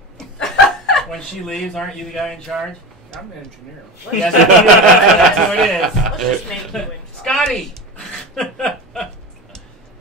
When she leaves, aren't you the guy in charge? I'm an engineer. Yes, that's who it is. Let's just make you in charge. Scotty!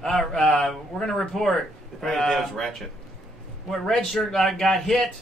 We're going to report. The name is Ratchet. where red shirt guy got hit,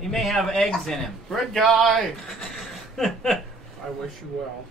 he may have eggs in him. Red guy. I wish you well.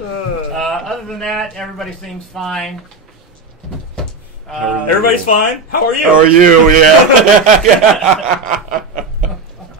Other than that, everybody seems fine. Everybody's fine? How are you? How are you? Yeah.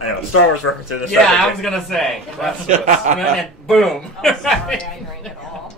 I know, Star Wars references. Yeah, I was gonna say. And boom. Oh, sorry, I drank it all.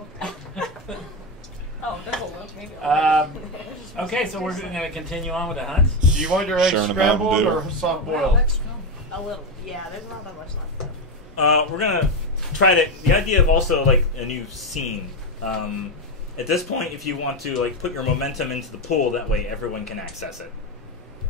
Oh, that's a little maybe. Okay, so we're going to continue on with the hunt. Do you want your eggs Sharing a scrambled Mountain or Dew. soft boiled? A little. Yeah, there's not that much left. We're gonna try to. The idea of also like a new scene. At this point, if you want to like put your momentum into the pool, that way everyone can access it,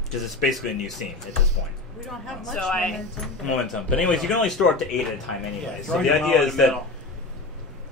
because it's basically a new scene at this point. We don't have much So Momentum. But anyways, you can only store up to 8 at a time anyway. Yeah, So throw the your idea ball is in the that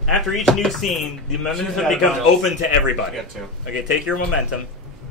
after each new scene, the momentum got becomes bonus. open to everybody. I got 2. Okay, take your momentum.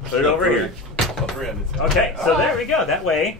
Put it over here. Oh, 3 on this. Okay, so there we go. That way,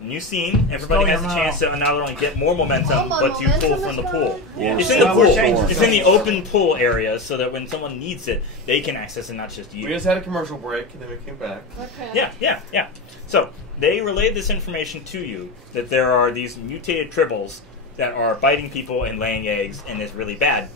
new scene. Everybody has a chance to not only get more momentum, my but to pull momentum from is the gone. pool. Yeah. It's in the Well, pool. we're changing It's in the open pool area, so that when someone needs it, they can access it, not just you. We just had a commercial break and then we came back. Okay. Yeah. So they relayed this information to you that there are these mutated tribbles that are biting people and laying eggs, and it's really bad.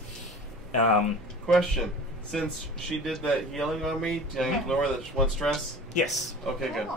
Question. Since she did that healing on me, do I lower that one stress? Yes. Okay, good.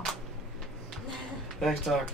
Thanks, Doc.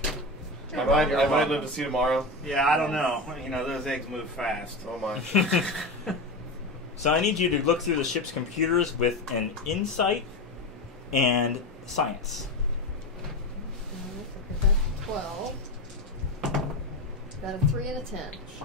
I might live to see tomorrow. Yeah, I don't know. You know, those eggs move fast. Oh my. So I need you to look through the ship's computers with an insight and science. That's 12. Got a 3 and a 10.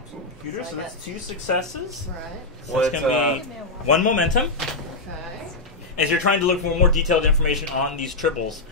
Computers, So so I that's got- 2 successes. Right. So Well, it's it's, going to be 1 momentum. Okay. As you're trying to look for more detailed information on these triples,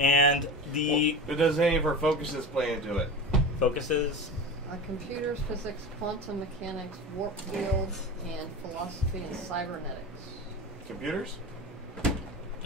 and the But does any of her focuses play into it? focuses. Computers, physics, quantum mechanics, warp fields, and philosophy and cybernetics. Computers?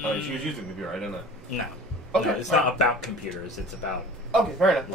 Oh, she was using a computer. I don't know. No. Okay, No, it's fine. not about computers. It's about Okay, fair enough.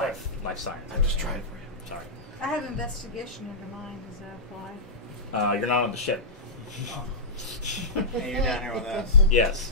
life science. I'm just trying for you. Sorry. I have investigation under mine. Does that apply? You're not on the ship. Hey, you're down here with us. Yes.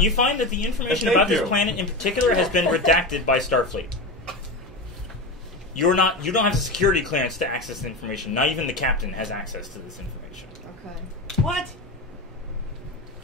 You find that the information Thank about this you. planet in particular has been redacted by Starfleet. You don't have the security clearance to access the information. Not even the captain has access to this information. Okay. What?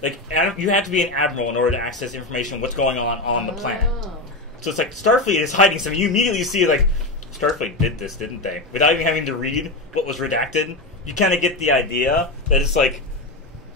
Like, you have to be an admiral in order to access information what's going on the planet. Oh. So it's like Starfleet is hiding something. You immediately see like Starfleet did this, didn't they? Without even having to read what was redacted, you kind of get the idea that it's like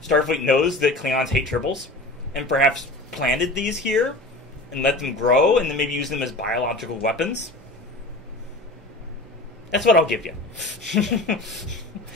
Starfleet knows that Klingons hate tribbles, and perhaps planted these here and let them grow, and then maybe use them as biological weapons. That's what I'll give you.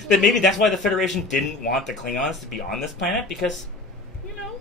That maybe that's why the Federation didn't want the Klingons to be on this planet, because, you know,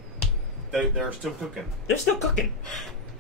They're still cooking. they're still cooking.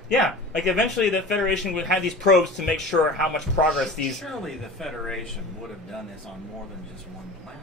Yeah, like eventually the Federation would have these probes to make sure how much progress these... Surely the Federation would have done this on more than just one planet.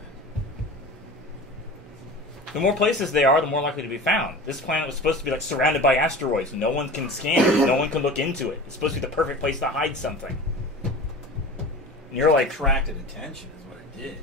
The more places they are, the more likely to be found. This planet was supposed to be like surrounded by asteroids. No one can scan it. No one can look into it. It's supposed to be the perfect place to hide something. And you're like... Attracted attention is what it did.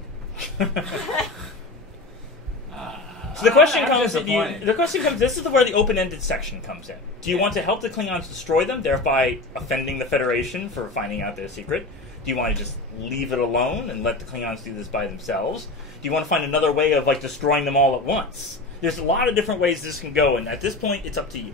So the question I'm comes. disappointed. The question comes. This is where the open-ended section comes in. Do you want to help the Klingons destroy them, thereby offending the Federation for finding out their secret? Do you want to just leave it alone and let the Klingons do this by themselves? Do you want to find another way of like destroying them all at once? There's a lot of different ways this can go, and at this point, it's up to you.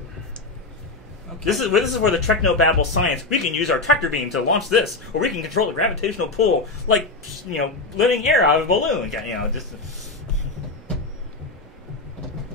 Okay. This is where the technobabble science. We can use our tractor beam to launch this, or we can control the gravitational pull, like letting air out of a balloon. Just.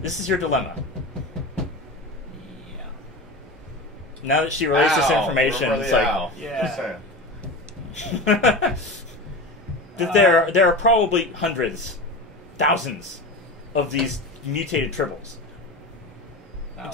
This is your dilemma. Yeah. Now that she released this Ow. information, Remember it's the like owl. Yeah. Just saying. that there are probably hundreds, thousands of these mutated tribbles.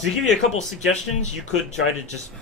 To give you a couple suggestions, you could try to just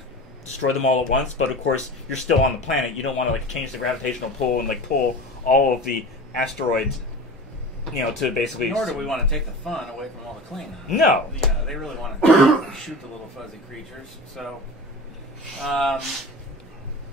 destroy them all at once, but of course you're still on the planet. You don't want to like change the gravitational pull and like pull all of the asteroids, to basically. Nor do we want to take the fun away from all the Klingons. No. They really want to shoot the little fuzzy creatures. So,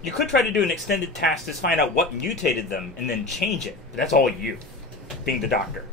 You could try to do an extended task to find out what mutated them and then change it. But that's all you, being the doctor.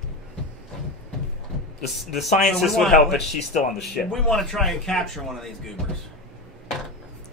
The scientist would help, but she's still on the ship. We want to try and capture one of these goobers.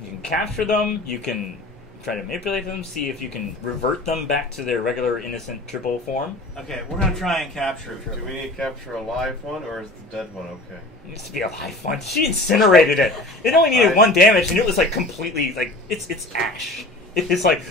You can capture them. You can try to manipulate them. See if you can revert them back to their regular innocent triple form. Okay, we're going to try and capture a Do triple. we need to capture a live one, or is the dead one okay? It needs to be a live one. She incinerated it. It only needed 1 damage, and it was like completely like it's ash. It's like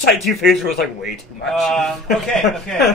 Type 2 phaser was like way too much. Okay.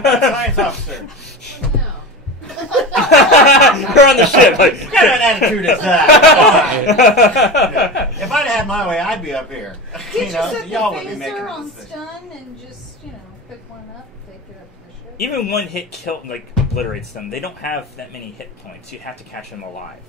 Science officer. What now? You're on the ship. Like, What kind of an attitude is that? If I'd had my way, I'd be up here. Did you set the y'all would be making phaser the on decision. stun and just, pick one up, take it up to the ship? even one hit obliterates them. They don't have that many hit points. You'd have to catch them alive.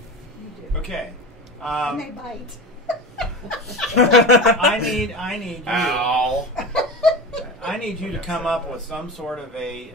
You do. Okay. And they bite. I need you. Ow. I need you to come up with some sort of a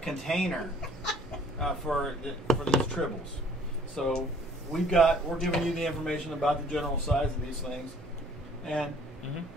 container for these tribbles. So we're giving you the information about the general size of these things and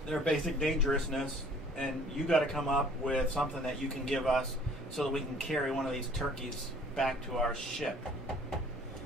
their basic dangerousness, and you got to come up with something that you can give us so that we can carry one of these turkeys back to our ship.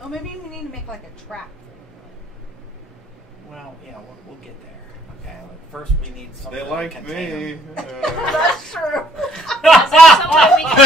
Oh, maybe we need to make like a trap. Well, yeah, we'll get there. Okay, but first we need something. They like to contain me. them. That's true. Is there some way we can...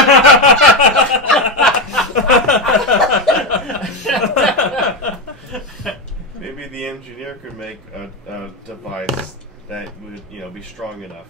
Maybe the engineer could make a device that would, be strong enough.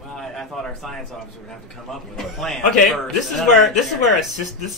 Well, I thought our science officer would have to come up with a plan. Okay, first, this is and where then this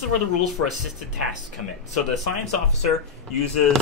is where the rules for assisted tasks come in. So the science officer uses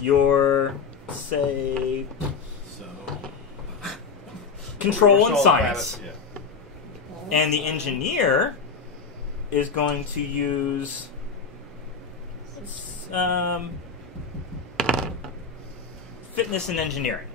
your say So control and Commercial science, apparatus, and the engineer is going to use fitness and engineering.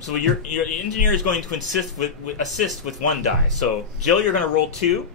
So your engineer is going to assist with 1 die. So Jill, you're going to roll 2.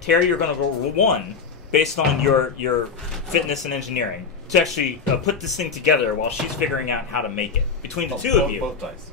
Terry, you're going to roll 1 based on your fitness and engineering to actually put this thing together while she's figuring out how to make it between the two of you. Both dice.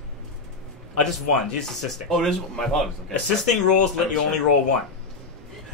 Just 1. Just assisting. Oh, this is my apologies. Okay. Assisting rules let you only roll 1.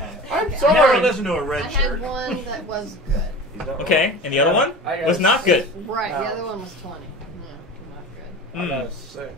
I'm I never sorry. listened to a I red had shirt. one that was good. He's not wrong. Okay, and the other one I got was a not good. Right, the other one was 20. No, not good. I got a 6.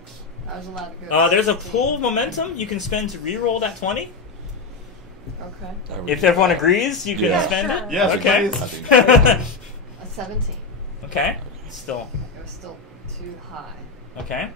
I was allowed to go. There's a 16. pool of momentum you can spend to re-roll that 20. Okay. If everyone agrees, you can Yeah. spend Sure. it. Yes, Okay. please. A 17. Okay. Still. It was still too high. Okay.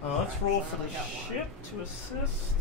Let's roll so for I the only got 1. ship to assist.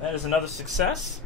That is another success.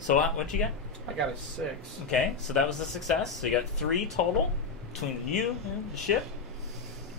So what'd you get? I got a 6. Okay, so that was a success. So you got 3 total between you and the ship.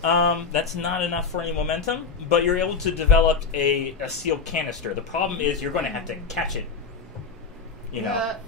That's not enough for any momentum, but you're able to develop a sealed canister. The problem is you're going to have to catch it.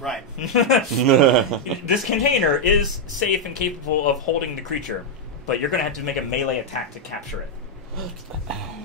Right. This container is safe and capable of holding the creature, but you're going to have to make a melee attack to capture it.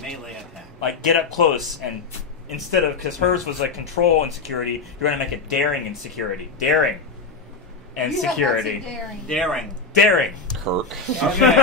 Melee attack. Like, get up close and... Instead of, because hers was like control and security, you're going to make it daring and security. Daring and You have lots of security. daring. Daring. Kirk. Okay.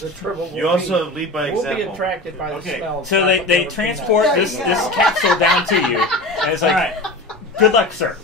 The triple You also lead by will be example. attracted by the Okay. smell. So they transport There you this go. capsule down to you. And it's like, All right. good luck, sir.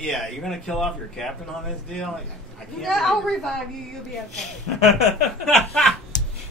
Yeah, you're gonna kill off your captain on this deal? I can't. Yeah, I'll believe revive you. You'll be okay.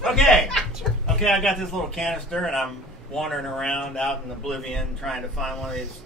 it. Okay, I got this little canister, and I'm wandering around out in oblivion trying to find one of these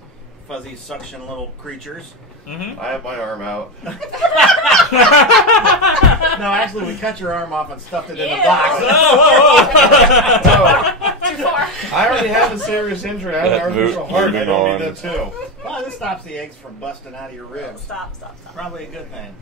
fuzzy suction little creatures. Mm-hmm. I have my arm out. No, actually, we cut your arm off and stuffed it in the Ew. box. Too far. I already have a serious injury. I have an artificial heart. I don't need that too. Well, this stops the eggs from busting out of your ribs. Stop. Probably a good thing.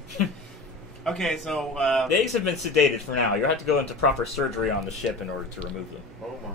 Okay, so The eggs have been sedated for now. You'll have to go into proper surgery on the ship in order to remove them. Oh my.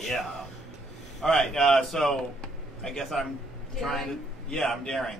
yeah. All right, so I guess I'm trying to. Daring? Yeah, I'm daring.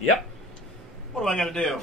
Yep. What do I got to do?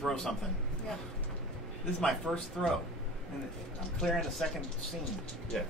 Throw something. Yeah. This is my first throw. And I'm clearing the second scene. Yeah.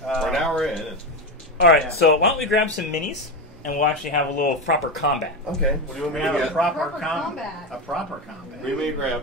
For an hour in. All right, Yeah. so why don't we grab some minis, and we'll actually have a little proper combat. Okay. What do you want We me to have a get? proper Proper combat. combat. A proper combat. What do you want me to grab?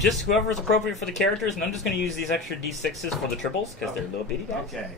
Just whoever is appropriate for the characters, and I'm just going to use these extra D6s for the triples, because they're little bitty guys. Okay.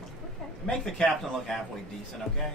Make the captain look halfway decent, okay?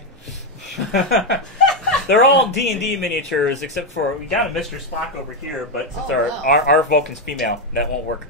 They're all D&D miniatures, except for we got a Mr. Spock over here, but since Oh, wow. our Vulcan's female, that won't work.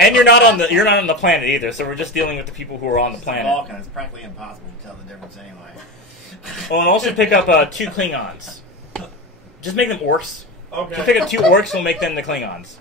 And you're not on the planet either, so we're just dealing with the people who are on the planet. Vulcan, it's practically impossible to tell the difference anyway. Oh, and also pick up 2 Klingons. Just make them orcs. Okay. Just pick up 2 orcs, we'll make them the Klingons.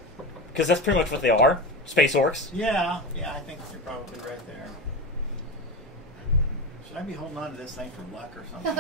Because that's pretty much what they are. Space orcs. Yeah, I think you're probably right there. Should I be holding on to this thing for luck or something?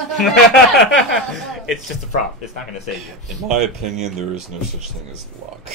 It's just a prop. It's not going to save you. In my opinion, there is no such thing as luck.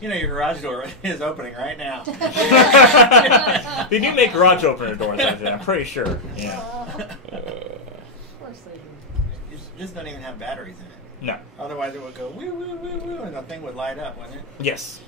You know your garage door is opening right now. They do make garage opener doors, actually, I'm pretty sure. Yeah. Of course they do. This doesn't even have batteries in it. No. Otherwise it would go woo woo woo woo and the thing would light up, wouldn't it? Yes.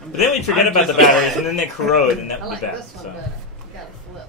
But then we forget about the batteries, and then they corrode, and that I would like be bad. this one So. better. You gotta flip.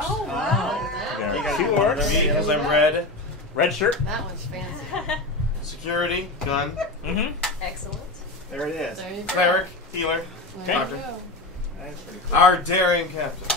Oh, wow. Yeah. You got 2 two orcs. orcs. Because I'm red. Red shirt. That one's fancy. Security, gun, Mm-hmm. Excellent. There it is. There you go. cleric, healer, There Okay. you go. That is pretty cool. our daring captain.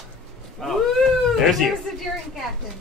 Oh. There's you. Who's the daring captain?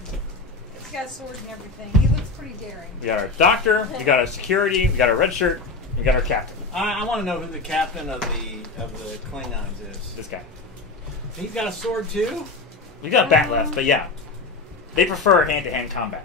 He's got a sword and everything. He looks pretty daring. We got our doctor, we got our security, we got our red shirt, we got our captain. I want to know who the captain of the Klingons is. This guy. He's got a sword too? We got a bat left, but yeah. They prefer hand-to-hand combat.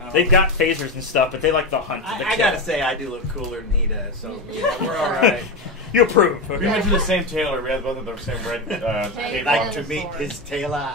Oh. They've got phasers and stuff, but they like the hunt. The I kill. gotta say, I do look cooler than he does, so yeah, we're all right. You approve. We Okay. went to the same tailor. We had both of the same red Okay. tape Like on. to meet his tailor.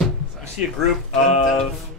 You see a group of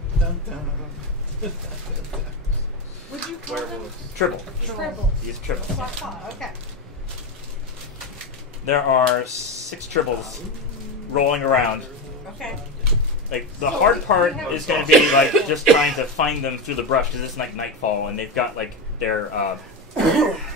Would you call them? werewolves. triple. Tribbles. These triples. That's what I thought. Okay. There are 6 triples rolling around. Okay. Like the So hard we part have- is going to be like just trying to find them through the brush because it's like nightfall and they've got like their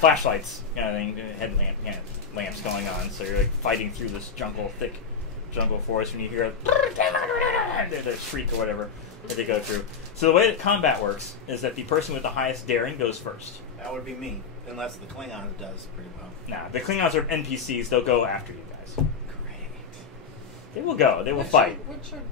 flashlights, kind of thing, headlamp, lamps going on. So you're like fighting through this thick jungle forest, when you hear their shriek or whatever that they go through. So the way that combat works is that the person with the highest daring goes first. That would be me, unless the Klingon does pretty well. Nah, the Klingons are NPCs. They'll go after you guys. Great. They will go. They will fight. Which are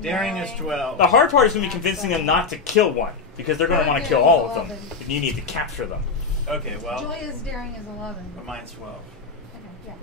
Daring is 12. The hard part is going to be convincing them not to kill one, because they're going to want to kill all of them, and you need to capture them. Okay, well, Julia's daring is 11. but mine's 12.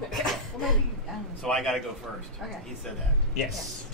Okay, yeah. Well, maybe, I don't know. So I gotta go first. Okay. He said that. Yes.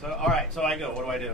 So, alright, so I go. What do I do?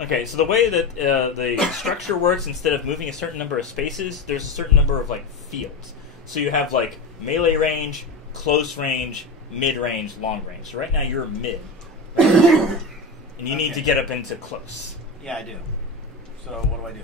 Okay, so the way that the structure works, instead of moving a certain number of spaces, there's a certain number of like fields. So you have like melee range, close range, mid range, long range. So right now you're mid, and you need Okay. to get up into close. Yeah, I do. So what do I do?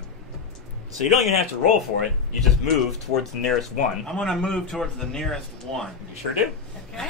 So you don't even have to roll for it. You just move towards the nearest one. I'm gonna move towards the nearest one. You sure do. Okay.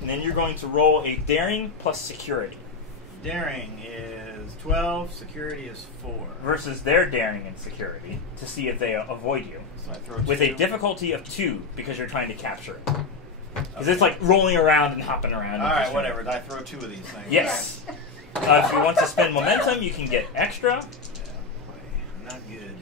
And then you're going to roll a daring plus security Daring is 12. Security is 4. versus their daring and security to see if they avoid you. So I throw With 2. a difficulty of 2 because you're trying to capture it. Because it's like rolling around and hopping around. Alright, whatever. I throw 2 of these things. Yes. If you want to spend momentum, you can get extra. Yeah, boy, not good.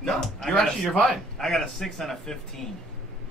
No, I you're got actually a- you're fine. I got a 6 and a 15.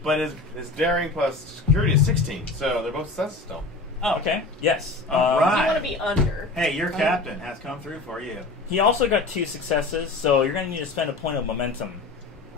But his daring plus security is 16, so they're both successes still. Oh, Okay. Yes. All You right. want to be under. Hey, your captain has come through for you. He also got 2 successes, so you're going to need to spend a point of momentum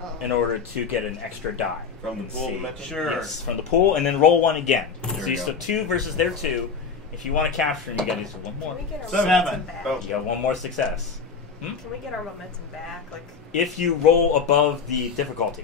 Oh. in order to get an extra die. From the Let's pool see. momentum? Sure. Yes, from the pool, and then roll 1 again. There So we you go. so 2 versus their 2. If you want to capture him, you got to use 1 more. Can we get our 7. momentum back? Oh. You got 1 more success. Can we get our momentum back? Like, If you roll above the difficulty.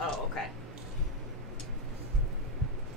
oh, okay.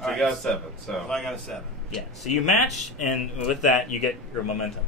So you got a 7, So so. I got a 7. Yeah, so you match, and with that, you get your momentum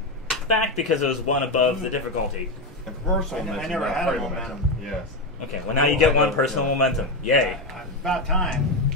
back because it was 1 above the difficulty. And personal I momentum. never not had a party momentum. Yes. Okay, well now you Oh, get I 1 know, personal yeah. momentum. Yay. About time.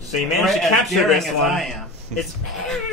So you managed to As capture daring this as one. I am. It's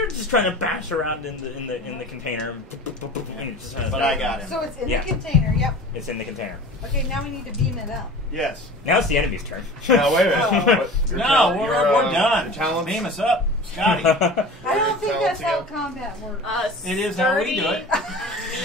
just trying to bash around in the container. And it's just trying to- But I got him. So it's in Yeah. the container. Yep. It's in the container. Okay, now we need to beam it up. Yes. Now it's the enemy's turn. Now, wait a minute. Oh. What- your No, tal- we're your, done. your talents? Beam us up, Scotty. I don't think that's how Talents combat works. It is how we do sturdy, it.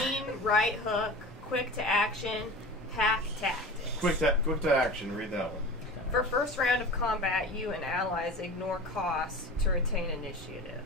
mean right hook, quick to action, pack tactics. quick to action. Read that one. For first round of combat, you and allies ignore costs to retain initiative.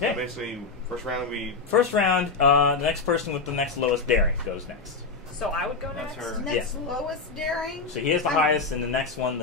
So Okay. basically, first round First round, the next person with the next lowest daring goes next. So I would go That's next. her. Next lowest daring. So he has the I'm- highest, and the next one,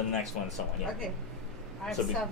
someone. Yeah. Okay. I have So be- 7.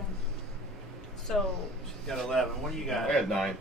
So She's got 11. What do you got? I had 9.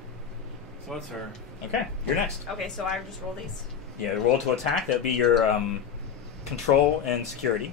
So what's her? Okay, you're next. okay, so I just roll these. Yeah, roll to attack. That'd be your control and security.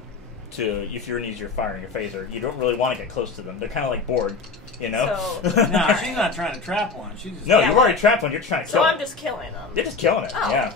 To if you're going to use your fire and your phaser, you don't really want to get close to them. They're kind of like bored, you know. So No, she's not trying to trap one. She's just, No, Yeah, you've well- already trapped one. You're trying to so kill I'm it. just killing them. You're just killing it. Oh. Yeah.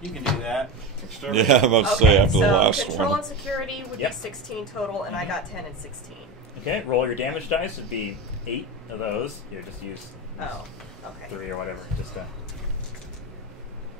you can do that. Exterminate. Yeah, I'm about to Okay, say after so the last control one. and security would Yep. be 16 total, and I got 10 and 16. Okay. Roll your damage dice. It'd be 8 of those. You just use Oh, okay. 3 or whatever. Just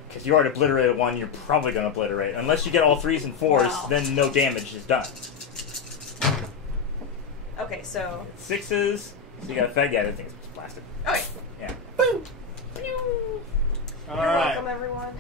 because you already obliterated one, you're probably going to obliterate. Unless you get all 3s and 4s, Wow. then no damage is done. Okay, so 6s. So you got a fed. Yeah, I think it's blasted. okay. Yeah. Boom. All You're right. welcome, everyone.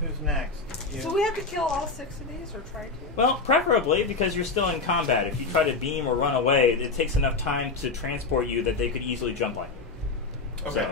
Who's next? You. So we have to kill all 6 of these, or try to? Well, preferably because you're still in combat. If you try to beam or run away, it takes enough time to transport you that they could easily jump on you. Okay.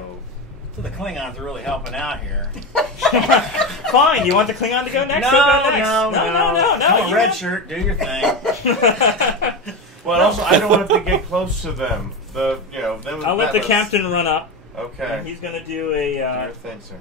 So the Klingons are really helping out here. Fine. You want the Klingon to go next? No, He'll go next. no. No. Come on, red shirt, do your thing. Well, also, I don't have to get close to them. Them with I'll let the Atlas. captain run up. Okay. And he's going to do Do a your thing, sir.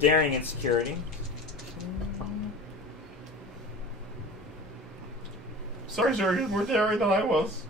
daring and security. Sorry, sir. You're more daring than I was.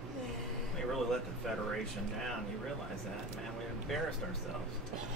We really let the Federation down. You realize that, man? We embarrassed ourselves.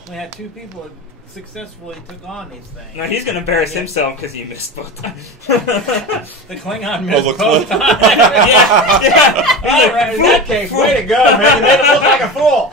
We had 2 people that successfully took on these things. No, he's going to embarrass himself because he missed both times. The Klingon missed the both Klingon. times. yeah. All right, in that case, way to go, man. You made it look like a fool.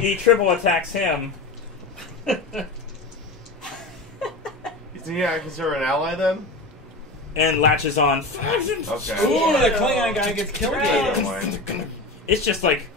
He triple attacks him. Yeah, I consider an ally then? And latches on. Okay. Ooh, the Klingon guy gets killed. It's just like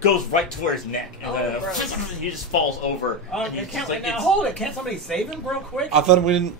goes right to his neck, and Oh, then gross. he just falls over. Oh, He's can't, just like, now, it's- hold it. Can't somebody save him real quick? I thought we didn't.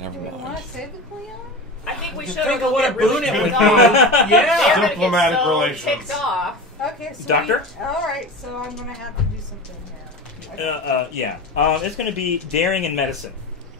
Never Do we want mind. to save the Klingon? I think we Just should think have of what a boon it would be. Yeah. They're gonna Diplomatic get so relations. ticked off. Okay, so Doctor? Alright, so I'm going to have to do something here. Okay. Yeah. It's going to be daring and medicine.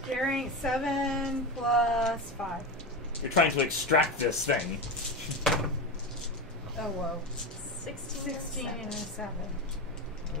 Daring 7 plus 5. You're trying to extract this thing. Oh, whoa. 16 and a 7.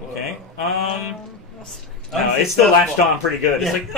Okay. That's- No, it's still latched on pretty good. It's like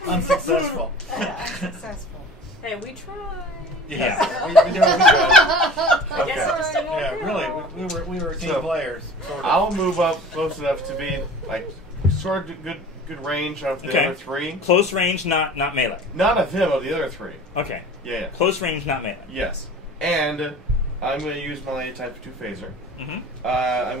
Unsuccessful. unsuccessful. Hey, we tried. yeah. we do what we could. I guess Okay. it just didn't work Yeah, out. really. We were team So, players. Sort of. I'll move up close enough to be like sort of good range of the Okay. other 3. Close range, not melee. Not of him, of the other 3. Okay. Yeah. Close range, not melee. Yes. And I'm going to use my Type 2 phaser. Mm-hmm. I'm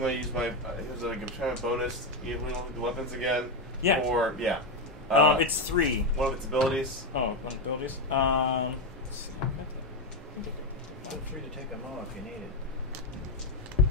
going to use my here's like a kind of bonus. You look at the weapons again. Yeah. Or yeah. It's 3. One of its abilities. Oh, one abilities. Let's see. Feel free to take a mo if you need it.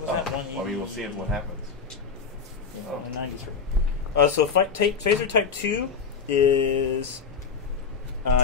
Was that one? Well, I mean, we'll see what happens. Oh. 93. So phaser type 2 is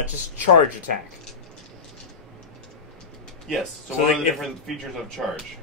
just charge attack. Yes. So So what like are the if- different features of charge?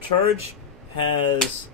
Charge has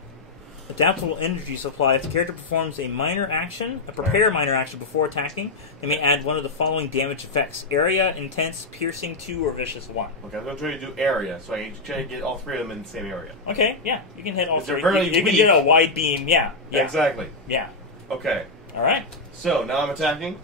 adaptable energy supply. If the character performs a minor action, a prepare minor action before attacking, they may add one of the following damage effects: area, intense, piercing 2, or vicious 1. Okay, I'm going to try to do area, so I try to get all 3 of them in the same area. Okay, yeah, you can hit all If they're 3. very You can weak- get a wide beam. Yeah. Exactly. Yeah. Okay. All right. So now I'm attacking.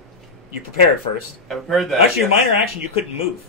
You prepare it first. I prepared that. Actually, your yes. minor action you couldn't move.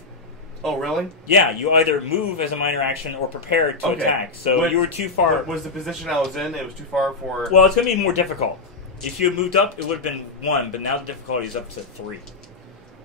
Oh, really? Yeah, you either move as a minor action or prepare to Okay. attack. So What- you were too far. What was the position I was in? It was too far for. Well, it's going to be more difficult. If you had moved up, it would have been 1, but now the difficulty is up to 3.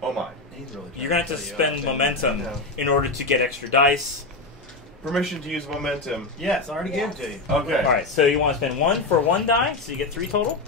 Oh my. He's really You're going to have to spend momentum Yeah. in order to get extra dice. Permission to use momentum. Yes, I already gave it to you. Okay. Alright, so you want to spend 1 for 1 die, so you get 3 total?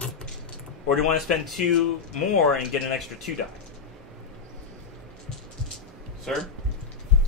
Or do you want to spend 2 more and get an extra 2 die? Sir?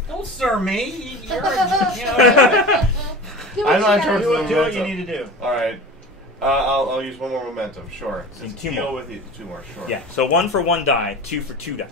Don't sir me. You're, Do what I'm you not gotta sure do what you momentum. need to do. Alright. I'll use one more momentum. Sure. And Just two deal more. with you. 2 more. Sure. Yeah. So 1 for 1 die, 2 for 2 die.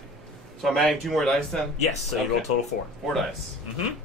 So I'm adding 2 more dice then. Yes. So you Okay. roll total 4. 4 dice. Mm-hmm.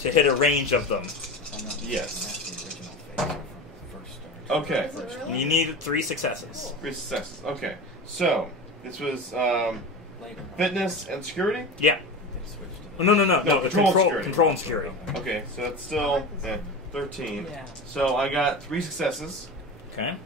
To hit a range of them. Yes. That's the original fake from the first start. Okay. Is it really? You need 3 successes. 3 successes. Okay. So this was Later on, fitness and security. Yeah. they switched to Oh, no, no, no. No, the control and security. Control and security. Okay. So that's still 13. Yeah. So I got 3 successes. Okay.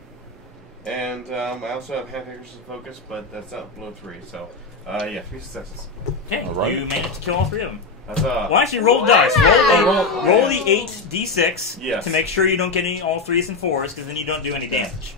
And I also have hand fingers and focus, but that's not below 3. So, yeah, 3 successes. Okay. All right. You managed to kill all 3 of them. That's Well, actually, roll the dice. Roll the 8d6 Yes. to make sure you don't get any all 3s and 4s, because then you don't do any damage.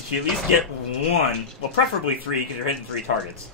If you at least get 1, well, preferably 3, because you're hitting 3 targets.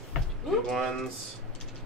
3 ones.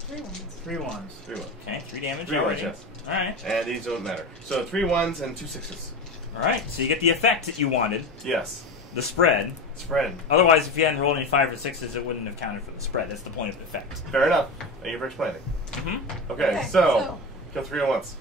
3 ones. 3 ones. 3 ones. Okay, 3 damage 3 already. ones, yes. All right. And these don't matter. So 3 ones and 2 6s. All right. So you get the effect that you wanted, Yes. the spread. Spread. Otherwise, if you hadn't rolled any 5 or 6s, it wouldn't have counted for the spread. That's the point of the effect. Fair enough. Thank you for explaining. Mm-hmm. Okay, so kill 3 at once.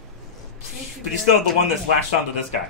But you still have the one that's latched onto this guy.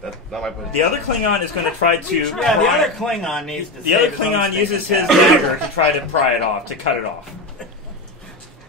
That's not my point. The other Klingon is going to try to. Yeah, the other Klingon needs to. The other save his own Klingon stinking uses his cat. dagger to try to pry it off, to cut it off.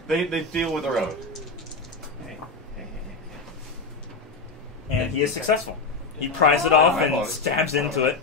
They deal with their own. Hey, hey, hey, And he is successful. He pries it off and apologies. stabs into it.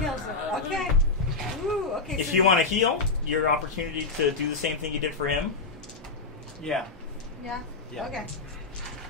Kills it. Okay. Ooh, okay. If so you want to heal, your opportunity to do the same thing you did for him. hey. Yeah. Yeah. Yeah. Okay.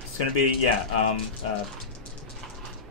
It's going to be,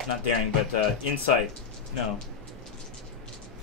not daring, but insight. No.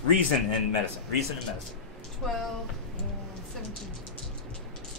Reason and medicine. Reason and medicine. 12 and 17.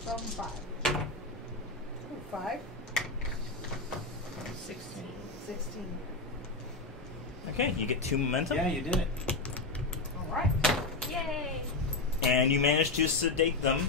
12 and 5. Ooh, 5. 16. 16. Okay, you get 2 momentum. Yeah, you did it. Alright. Yay! And you manage to sedate them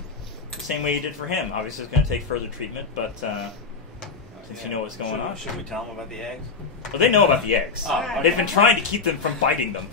the same way you did for him. Obviously, it's going to take further treatment, but since you know what's going on. Should we tell them about the eggs? Well, they know about the eggs. Oh, okay. They've been trying to keep them from biting them.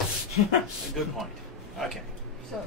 A good point. Okay. So,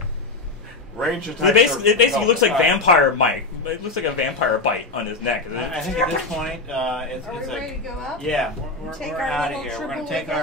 Range it attack. basically looks like vampire bite. It looks like a vampire bite on his neck. Isn't it? I think at this point, it's are we ready to go up? yeah, Take we're our out of little here. We're triple gonna take with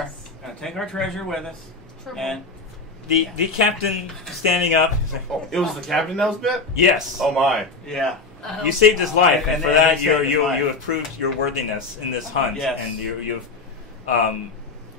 our us? treasure with us, Triple. and The captain standing up. is like, Oh, it was the captain that was bit? yes, Oh my. yeah, you saved his life, and And for he that saved his you life. have proved your worthiness in this hunt, Yes. and you've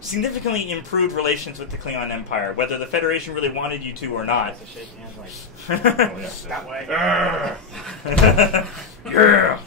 significantly improved relations with the Klingon Empire, whether the Federation really wanted you to or not. to shake hands like Oh, yes. that way. Yeah.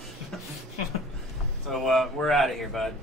So we're out of here, bud.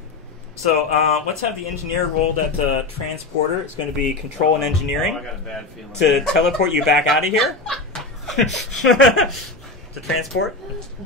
So let's have the engineer roll that transporter. It's going to be control and engineering Oh, I got a bad feeling. to teleport you back out of here. To transport.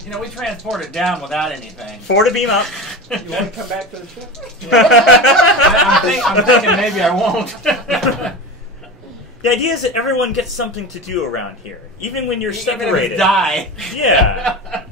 You know, we transported down without anything. 4 to beam up. You want to come back to the ship? I'm thinking maybe I won't. The idea is that everyone gets something to do around here, even when you're Even if separated. we die. Yeah.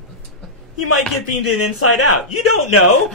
You might get beamed in inside out. You don't know.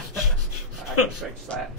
I can fix that.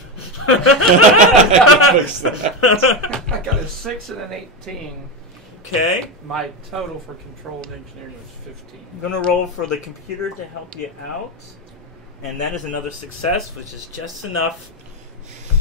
Fix that. I got a 6 and an 18. Okay. My total for controlled engineering was 15. I'm going to roll for the computer to help you out. And that is another success, which is just enough To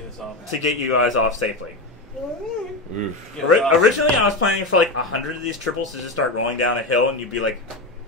get us all back. to get you guys off safely. Oof. Get us off. Originally, I was planning for like 100 of these triples to just start rolling down a hill, and you'd be like,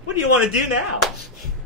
what do you want to do now?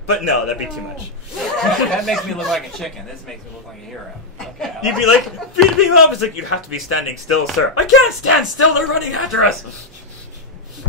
But no, that'd be too much. That makes me look like a chicken. This makes me look like a hero. Okay. I You'd like be like, beat me up. It's like, you'd have to be standing still, sir. I can't stand still. They're running after us.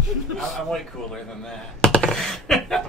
it. I'm way cooler than that.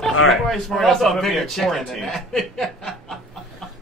All right. Way smart I'm enough to also a put me bigger in chicken than quarantine. that.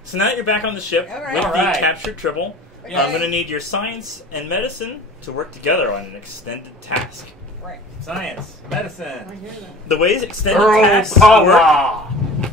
So now that you're back on the ship All right. with All the right. captured triple, Okay. I'm going to need your science and medicine to work together on an extended task. Right. Science, medicine. hear that. The ways extended Girl tasks power. work,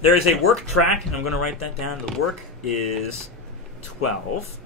there is a work track, and I'm going to write that down. The work is 12.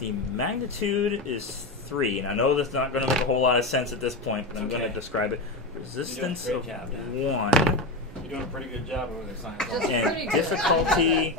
The magnitude is 3. And I know that's not going to make a whole lot of sense at this point, but I'm going to Okay. describe it. Resistance great of job, Dan. 1. You're doing a pretty good job over there, science. Just pretty And good. difficulty,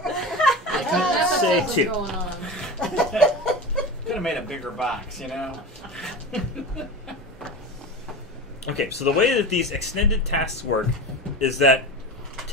That's say what's 2. going on. Could have made a bigger box, you know. Okay, so the way that these extended tasks work is that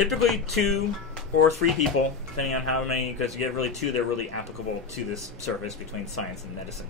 typically 2 or 3 people, depending on how many, because you get really 2 that are really applicable to this service between science and medicine.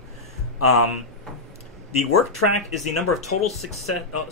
The work track is the number of total successes of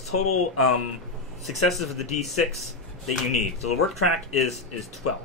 the D6 that you need. So the work track is 12.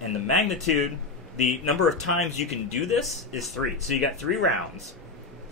And the magnitude, the number of times you can do this is 3. So you got 3 rounds,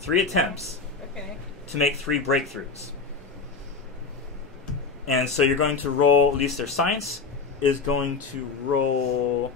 3 attempts to make 3 breakthroughs. And so you're going to roll, at least their science is going to roll,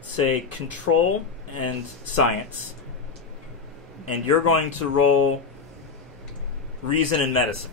say, control and science. And you're going to roll reason and medicine.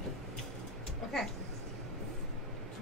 Okay.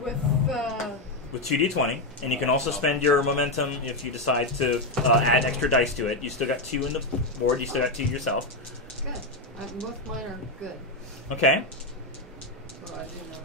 With 2d20, and you can also spend your momentum if you decide to add extra dice to it. You still got 2 in the board, you still got 2 yourself. Good. Both mine are good. Okay. So I do know.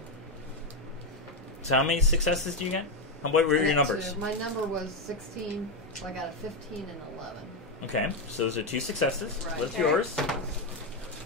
So how many successes do you get? What were your numbers? 2. My number was 16, so I got a 15 and 11. Okay, so those are 2 successes. Right. What's Okay. yours?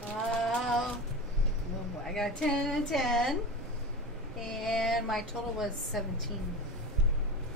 I got a 10 and a 10. And my total was 17.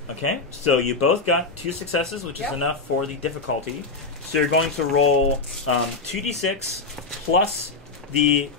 Okay, so you both got 2 successes, which is enough for the difficulty. So you're going to roll 2d6 plus the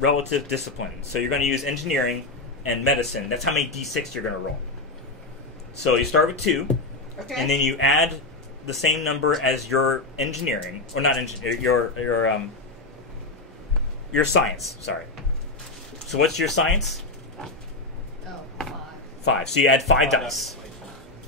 relative discipline. So you're going to use engineering and medicine. That's how many d6 you're going to roll. So you start with 2, Okay. and then you add the same number as your engineering, or not engineering, your science. Sorry. So what's your science? Oh, 5. 5. So you add 5 dice.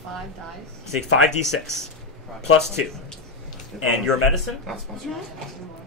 5 dice. So 5d6 plus 2. And your medicine Not sponsored.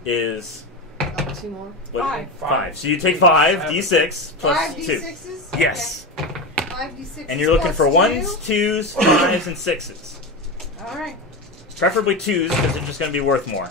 is Oh, 2 more. what? 5. 5. So you take 5d6 plus 5 2. d6s? Yes. Okay. 5 d6s. And you're looking for plus 1s, 2s, 5s, and 6s. 2. Alright. Preferably 2s because they're just going to be worth more.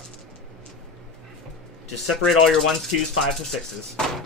Just separate all your 1s, 2s, 5s, and 6s. Okay.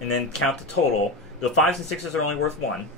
And then count the total. The 5s and 6s are only worth 1.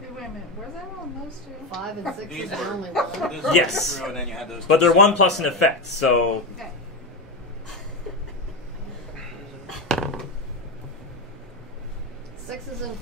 Wait a minute. Where's that on those 2? 5 and 6 These is are only one. this is Yes. true, and then you have those But they're 1 2 plus an effect, so... Okay. Sixes and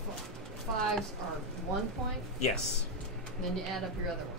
5s are 1 point. Yes. And then you add up your other ones.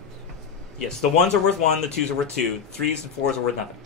Yes, the 1s are worth 1, the 2s are worth 2, 3s and 4s are worth nothing.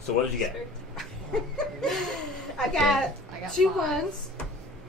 So what did you get? I got I got 2 5. ones.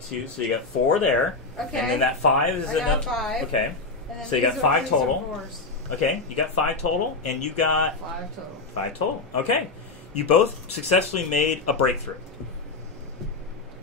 2, so you got 4 there. Okay. And then that 5 is I got enough. 5. Okay. And then So you got these 5 these total. 4s. Okay, you got 5 total, and you got 5 total. 5 total. Okay. You both successfully made a breakthrough.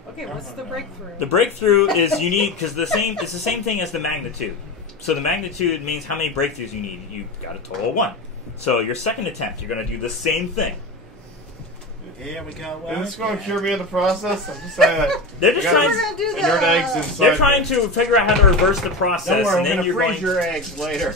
Okay, what's the breakthrough? The breakthrough is you need, because it's the same thing as the magnitude. So the magnitude means how many breakthroughs you need. You got a total of 1. So your second attempt, you're going to do the same thing. Here we go. Is this going to cure me in the process? I'm just saying that. They're just You got trying. We're gonna do and your the- eggs inside. They're trying to figure out how to reverse the process, Don't worry, and I'm then going to you're freeze going. your eggs later.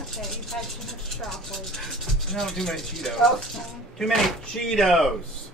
Okay, you've had too much chocolate. No, too many Cheetos. Okay. Too many Cheetos.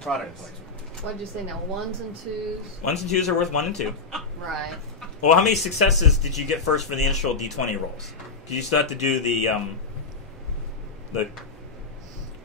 Product placement. What'd you say now? 1s and 2s? 1s and 2s are worth 1 and 2. Right. Well, how many successes did you get first for the initial D20 rolls? Did you still have to do the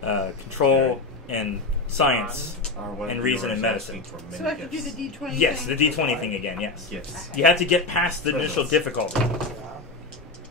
control and science and reason and medicine? So I can do the D20 Yes, thing? the D20 thing again. Yes. Yes. You had to get past the initial difficulty.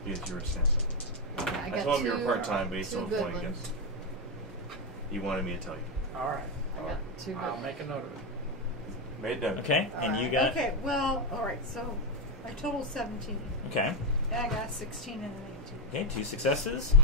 Yes, you were saying. Okay, I I got told him 2, you were part-time, but he 2 still good pointed ones. against. You wanted me to tell you. Alright. I got 2 good I'll ones. make a note of it. Made done. Okay, and you got Okay, well, alright, so my total 17. okay. And I got 16 and an 18. Okay, 2 successes.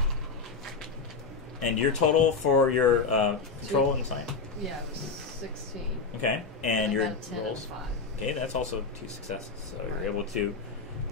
And your total for your control and science. Yeah, it was 16. Okay, and I your got a 10 rolls. and 5. Okay, that's also 2 successes. So you're Right. able to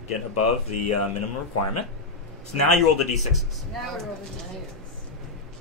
get above the minimum requirement. So now you roll the d6s. Now we're over Now the you're-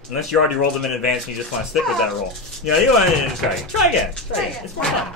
Unless you already rolled them in advance and you just want to stick with that roll. You know, you want to try again. Try again. Try again. It's more fun.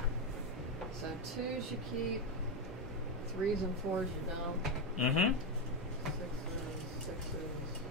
So 2s you keep, 3s and 4s you don't. Mm-hmm.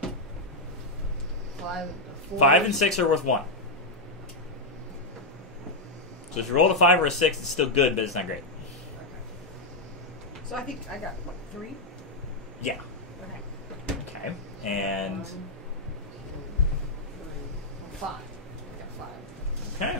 6s. 5 4. 5 and 6 are worth 1. So if you roll a 5 or a 6, it's still good, but it's not great. So I think I got, what, 3? Yeah. Okay. Okay. And 1, 2, 3, 4, 5. I got 5. okay.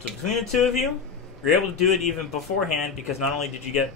So between the two of you, you're able to do it even beforehand because not only did you get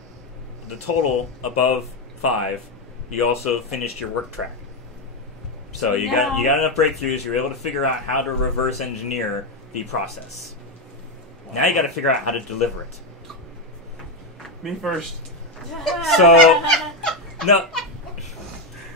the total above 5, you also finished your work track. So you got enough breakthroughs. You're able to figure out how to reverse engineer the process. Now you got to figure out how to deliver it. Me first. So no,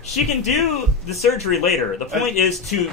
she can do the surgery later. The point is to.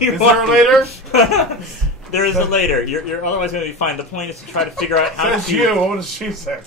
Is there a later? There is a later. You're otherwise going to be fine. The point is to try to figure out how Says to. you. What does she say?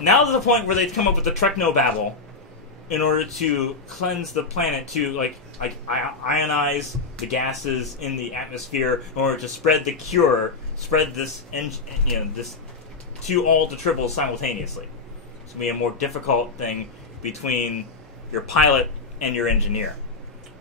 Now there's a point where they come up with the technobabble in order to cleanse the planet, to like ionize the gases in the atmosphere in order to spread the cure, spread this this to all the tribbles simultaneously. It's going to be a more difficult thing between your pilot and your engineer.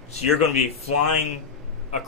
So you're going to be flying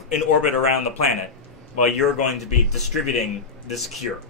in orbit around the planet while you're going to be distributing this cure.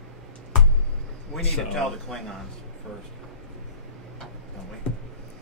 We need to tell the Klingons first, don't we?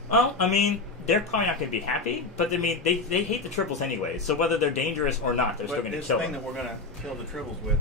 Well, I mean, they're probably not going to be happy, but I mean, they hate the tribbles anyway. So whether they're dangerous or not, they're still going to kill them. This thing that we're going to kill the tribbles with.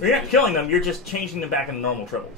You're not killing them. You're just changing them back into normal tribbles.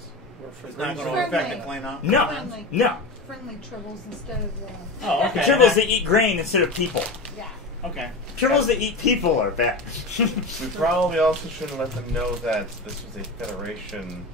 It's not going to affect the Klingon. No, Friendly. no. Friendly tribbles instead of Oh, okay. Tribbles that eat grain instead of people. yeah. Okay. Tribbles that eat people are bad. We probably also should let them know that this was a Federation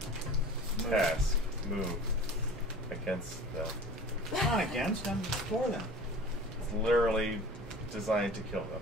task move against them. Not against them, for them. It's literally designed to kill them.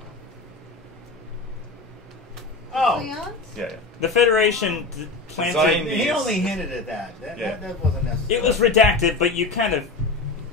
Oh. Leons? Yeah, yeah. The Federation planted. Design- He only hinted at that. Yeah. That wasn't necessary. It was redacted, but you kind of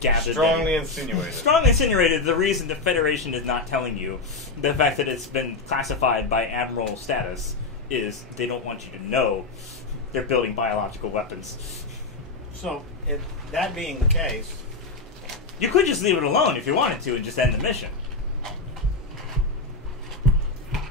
gathered. Strongly that- insinuated. Strongly insinuated the reason the Federation is not telling you the fact that it's been classified by Admiral status is they don't want you to know they're building biological weapons. So, that being the case, You could just leave it alone if you wanted to and just end the mission.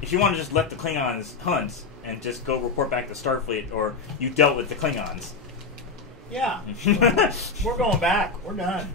If you want to just let the Klingons hunt and just go report back to Starfleet, or you dealt with the Klingons. yeah, we're going back. We're done.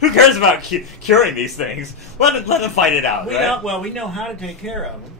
Who cares about curing these things? Let them fight it out, right? We know how to take care of them.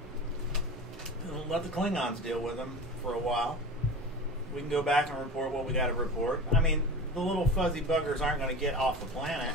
We'll let the Klingons deal with them for a while. We can go back and report what we got to report. I mean, the little fuzzy buggers aren't going to get off the planet.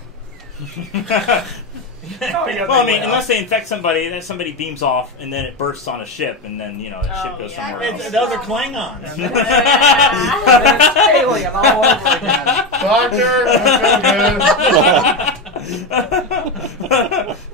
Well, I mean, unless they infect somebody, then somebody beams off, and then it bursts on a ship, and then, you know, the ship goes somewhere else. Those are Klingons. There's alien all over again. Doctor!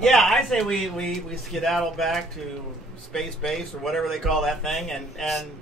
Yeah, I say we skedaddle back to space base or whatever they call that thing, and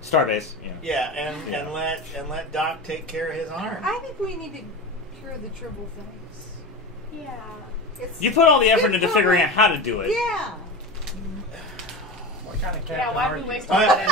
Starbase. Yeah. and let Doc take care of his arm. I think we need to cure the tribble things. Yeah. You put all the effort into figuring out how to do it. Yeah. What kind of cat Yeah, why are do we you? waste all that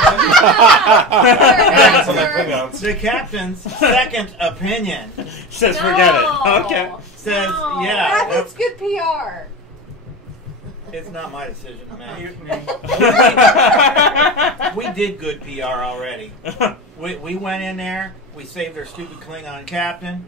So the energy? Klingons. The captain's second opinion Says forget it. Okay. says, No. I yeah, think it's good PR. it's not my decision to make. Mutiny. We did good PR already. We went in there. We saved our stupid Klingon captain.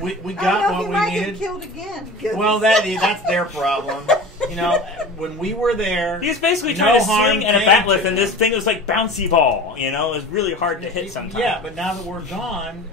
We got what he we might needed. get killed again. Well, that's their problem. You know, when we were there, He was basically no trying to harm swing at a came bat lift, to and this thing was like bouncy ball. You know, it was really hard to hit sometimes. Yeah, but now that we're gone,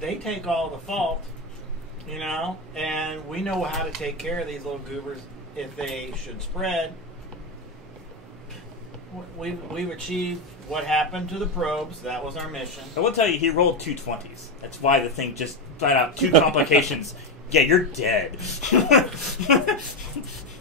they take all the fault. You know, and we know how to take care of these little goobers if they should spread. We've achieved what happened to the probes. That was our mission. I will tell you, he rolled 2 20s. That's why the thing just flat out 2 complications. Yeah, you're dead.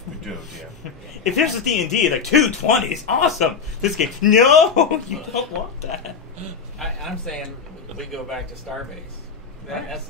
We do, yeah. If this is D&D, like 2 20s, awesome. This game, no, you don't want that. I'm saying we go back to Starbase. That's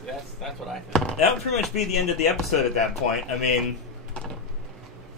what I think. That would pretty much be the end of the episode at that point. I mean,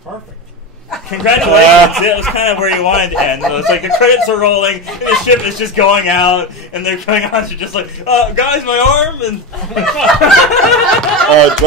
Perfect. congratulations. It was kind of where you wanted to end. It's like the credits are rolling, and the ship is just going out, and they're going on to just like, guys, my arm, and Do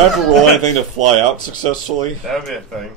I have to roll anything to fly out successfully? That would be a thing.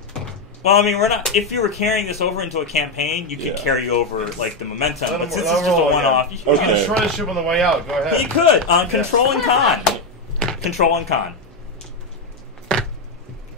Well, I mean, we're not. If you were carrying this over into a campaign, you could carry over like the momentum. Let But him- since let it's him just a roll one-off, again. you You should can Okay. destroy the ship on the way out. Go ahead. You could on control and con. Control and con.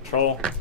Control. and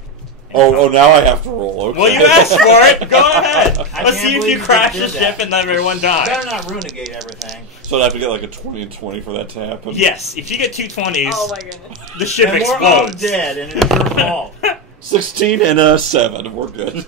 con. Now I have to roll. Okay. Well, you asked for it. Go ahead. I Let's can't see if believe you you crash the just did ship that. and then everyone You better dies. not renegade everything. So I have to get like a 20 and 20 for that to happen. Yes, if you get 2 20s, Oh my goodness. the ship And we're all explodes. dead, and it's your fault. 16 and a 7. We're good.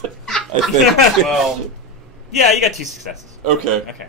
I think. Well, Yeah, you got 2 successes. Okay. Okay.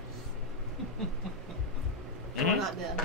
We're Mhm. not dead.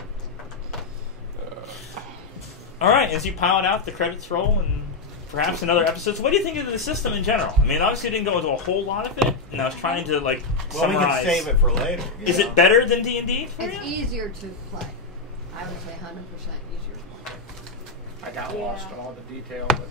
All right, as you pile it out, the credits roll, and perhaps another episode. So what do you think of the system in general? I mean, obviously, you didn't go into a whole lot of it, and I was trying to like Well, we summarize. can save it for later. you Is know? it better than D&D? It's easier to play. I would say 100% easier to play. I got Yeah. lost in all the detail, but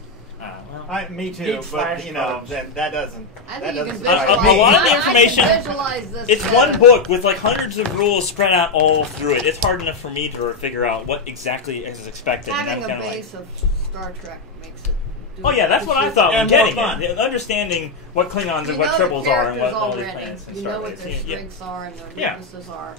Me too, Need but you know, flashcards. then that doesn't. I That think you doesn't. can A visualize. lot of the I information- can visualize this. It's better. one book with like hundreds of rules spread out all through it. It's hard enough for me to figure out what exactly is expected. Having and a I'm kinda base of Star Trek makes it. Do oh yeah, that's what I it. thought when And more getting fun. it. Understanding what Klingons You and what know the tribbles are and what characters all these already. planets and You know what starbase. their Yeah. strengths are and their Yeah. weaknesses are.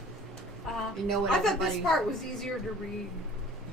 You know what I thought everybody. this part was easier to read.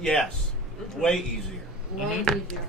Yes, way easier. Way Mhm. easier.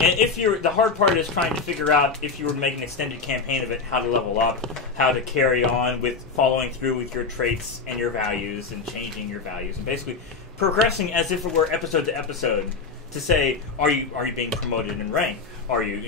And if you're, the hard part is trying to figure out if you were to make an extended campaign of it, how to level up, how to carry on with following through with your traits and your values and changing your values and basically progressing as if it were episode to episode to say, are you being promoted in rank? Are you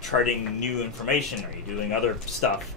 charting new information? Are you doing other stuff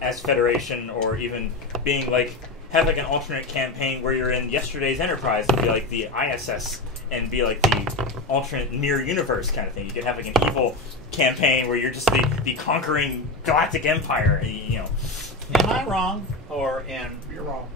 as Federation, or even being like have like an alternate campaign where you're in yesterday's Enterprise and be like the ISS and be like the alternate mirror universe kind of thing. You could have like an evil campaign where you're just the conquering galactic empire. Am I wrong? Or in you're wrong.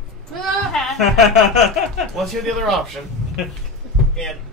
let's hear the other option.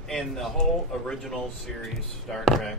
in the whole original series Star Trek,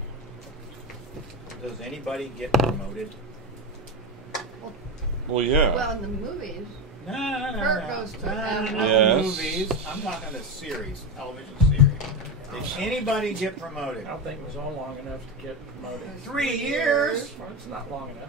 does anybody get promoted? Well, yeah. Well, in the movies, No. Kirk goes to Admiral. Yes. Movies. I'm talking the series, television series. Did anybody get promoted? I don't think it was on long enough to get promoted. 3 years. Well, it's not long enough.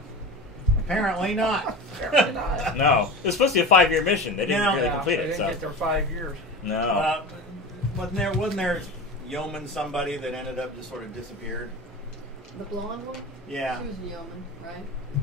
Apparently not. Apparently not. No, it was supposed to be a 5-year mission. They didn't No. really Yeah, complete they it. didn't So get their 5 years. no. Wasn't there yeoman somebody that ended up just sort of disappeared? The blonde one? Yeah. She was a yeoman, right?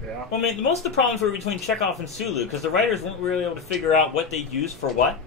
Yeah. Well, I mean, most of the problems were between Chekhov and Sulu because the writers weren't really able to figure out what they used for what.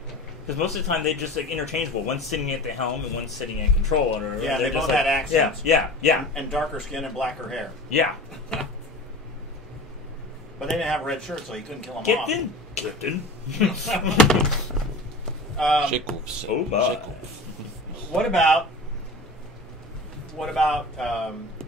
Because most of the time they just like interchangeable. One's sitting at the helm and one's sitting in control. Or Yeah, they're they just both had accents. Yeah. And darker skin and blacker hair. Yeah. But they didn't have red shirts, so you couldn't kill them off. Captain. Jacobs. Oh, my. Jacobs. What about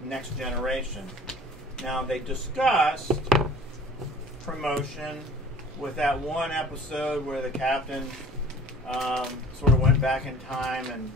Next Generation? Now they discussed promotion with that one episode where the captain sort of went back in time and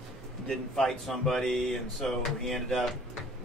didn't fight somebody, and so he ended up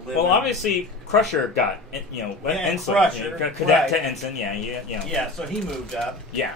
living. Well, obviously, Crusher got ensign, Crusher, cadet right. to ensign. Yeah, so he moved up. Yeah.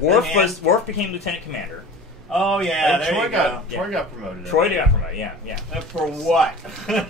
Worf Worf became lieutenant commander. Oh yeah, And there Troy you go. Troy got promoted. Troy got promoted. Yeah. For what?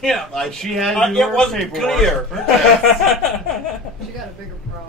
Yeah, like She had to do it her wasn't paperwork. clear. She got a bigger bra.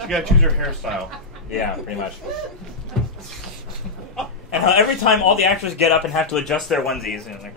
She got to choose her hairstyle. Yeah, pretty much. And how every time all the actors get up and have to adjust their onesies, and like,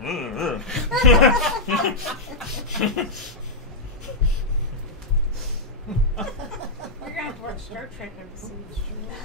We're gonna have to watch Star Trek episodes.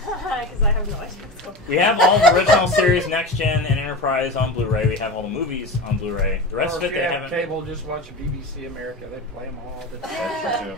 Because I have no idea what's going on. We have all the original series, Next Gen and Enterprise on Blu-ray. We have all the movies on Blu-ray. The rest Or of if it you they have haven't. cable, just watch BBC America. They play them all the time. That's true.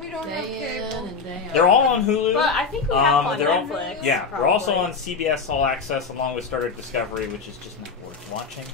We don't have Day in cable. and day out. They're all on Hulu. But I think we have on they're all- Netflix. Yeah, they're also probably. on CBS All Access along with Star Trek Discovery, which is just not worth watching.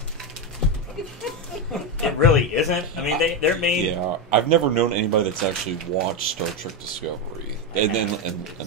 It really isn't. I mean, their main. Yeah, I've never known anybody that's actually watched Star Trek Discovery and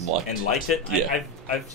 liked And it. liked it. Yeah. I've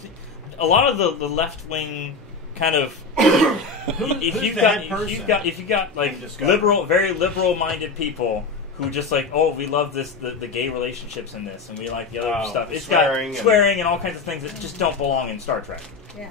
a lot of the left wing kind of. Who's that person? If you got like Discovery? very liberal minded people who just like, oh, we love the gay relationships in this, and we like the other stuff. It's swearing got and- swearing and all kinds of things that just don't belong in Star Trek. Yeah.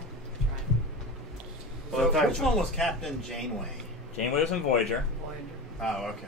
Well, in So fact, which one was Captain Janeway? Janeway was in Voyager. Voyager. Oh, okay.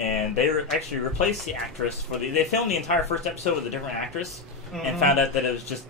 And they actually replaced the actress for they filmed the entire first episode with a different actress, and found out that it was just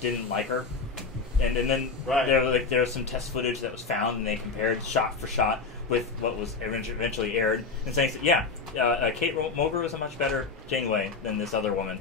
didn't like her. And then there was some test footage that was found, and they compared shot for shot with what was eventually aired, and saying, Kate Mulgrew was a much better Janeway than this other woman.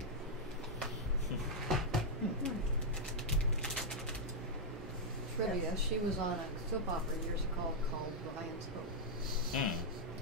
Trivia, she was on a soap opera years ago called Ryan's Hope.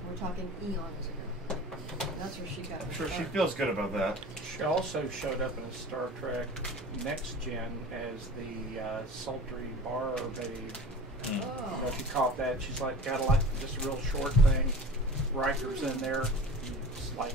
We're talking eons ago. That's where she got her I'm sure she start. feels good about that. She also showed up in a Star Trek Next Gen as the sultry bar babe. Oh. You know, if you caught that, she's like got just a real short thing. Riker's in there, he's like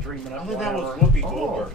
dreaming I up thought that was whatever. Whoopi Goldberg.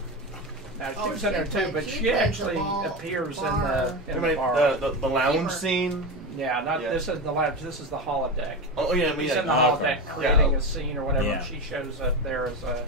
Now she Oh, was in there she too, played- but she she played the actually ball appears bar. in the bar. The lounge Keeper. scene. Yeah, not Yeah. this isn't the lounge. This is the holodeck. Oh yeah, I mean He's in the yeah, holodeck creating yeah. a scene or whatever. Yeah. And she shows up there as the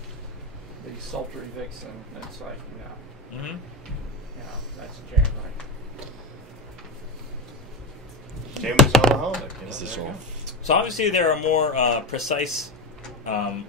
sultry vixen. And it's like, that's Janeway. Jamie's on the holodeck. You know, This is there you all. go. So obviously there are more precise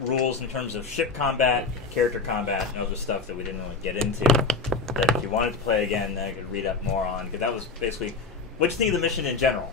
rules in terms of ship combat, character combat, and other stuff that we didn't really get into. That if you wanted to play again, I could read up more on, because that was basically what you think of the mission in general.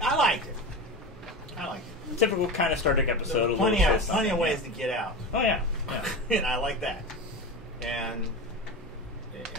I liked it. Typical kind of Star Trek episode. a Plenty little of twist. ways to get out. Oh yeah. And I like that. And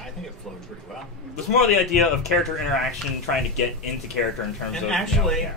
I think it flowed pretty well. It was more the idea of character interaction, trying to get into character in terms And of actually,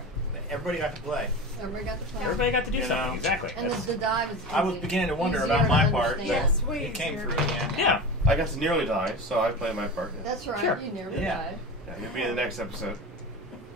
everybody got to play. Everybody got to play. everybody got to do You something. know. Exactly. And the dive is I was easy. beginning to wonder Easier about to my part. understand. Yes, way It came easier. through again. Yeah. I got to nearly die, so I played my part. That's right. Sure. You nearly Yeah. died. Yeah, you'll be in the next episode.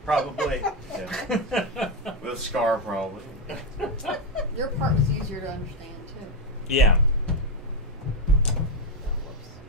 Probably. Yeah. With Scar, probably. Your part was easier to understand too. Yeah.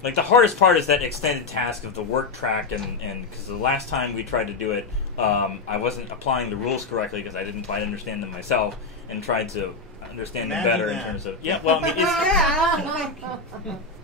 Like the hardest part is that extended task of the work track, and because the last time we tried to do it, I wasn't applying the rules correctly because I didn't quite understand them myself, and tried to understand them Imagine better in that. terms of Well, I mean, it's, Yeah.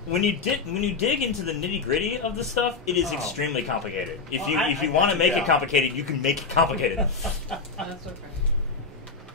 when you dig into the nitty gritty of the stuff, it is Oh. extremely complicated. If Well, you I want to can make tell. it complicated, you can make it complicated. That's okay.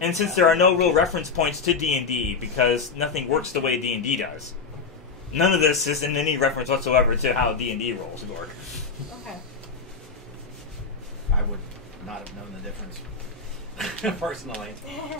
And since there are no real reference points to D&D, because nothing works the way D&D does, none of this is in any reference whatsoever to how D&D rolls work. Okay. I would not have known the difference personally.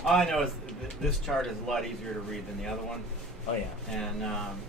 All I know is this chart is a lot easier to read than the other one, Oh yeah. and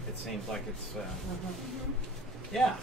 it seems like it's yeah.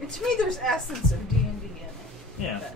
And to me, there's essence of D&D in it. Yeah. But-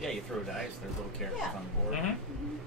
Yeah, you throw dice. There's little characters Yeah. on the board. Mhm.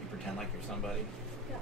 You pretend like you're somebody.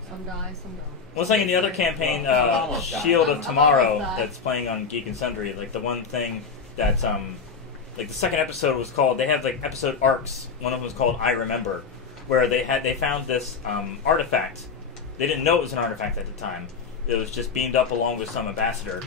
Some die, some don't. Well, it's like in the other campaign, Well, almost died. Shield of Almost Tomorrow, died. that's playing on Geek and Sundry. Like the one thing that's like the second episode was called. They have like episode arcs. One of them was called I Remember, where they found this artifact. They didn't know it was an artifact at the time. It was just beamed up along with some ambassador,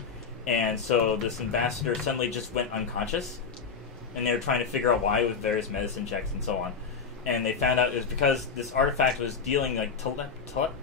and so this ambassador suddenly just went unconscious, and they were trying to figure out why with various medicine checks and so on. And they found out it was because this artifact was dealing like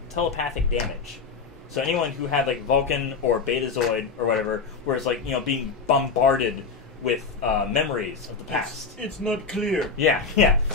telepathic damage. So anyone who had like Vulcan or Betazoid or whatever, where it's like being bombarded with memories of the past. It's not clear. Yeah,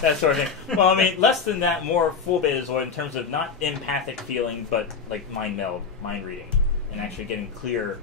that sort of thing. Well, I mean, less than that, more full Betazoid in terms of not empathic feeling, but like mind meld, mind reading, and actually getting clear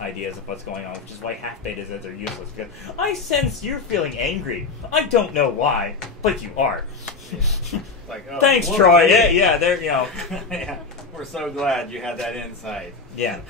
ideas of what's going on, which is why half betas are useless. Because I sense you're feeling angry. I don't know why, but you are. Yeah. Like, oh, Thanks, look, Troy. look. Yeah, there. Yeah. We're so glad you had that insight. Yeah.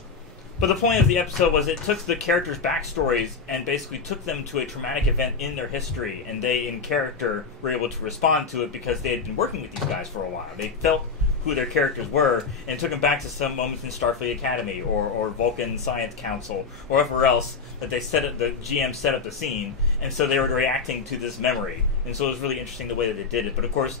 But the point of the episode was it took the characters' backstories and basically took them to a traumatic event in their history, and they, in character, were able to respond to it because they had been working with these guys for a while. They felt who their characters were and took them back to some moments in Starfleet Academy or Vulcan Science Council or wherever else that the GM set up the scene, and so they were reacting to this memory. And so it was really interesting the way that they did it. But of course,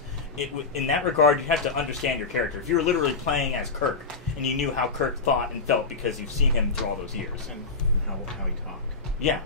in that regard, you have to understand your character. If you were literally playing as Kirk and you knew how Kirk thought and felt because you've seen him through all those years. And how he talked. Yeah.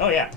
Oh, yeah.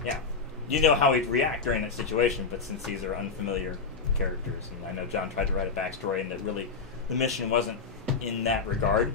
You know how he'd react during that situation, but since these are unfamiliar characters, and I know John tried to write a backstory, and that really the mission wasn't in that regard.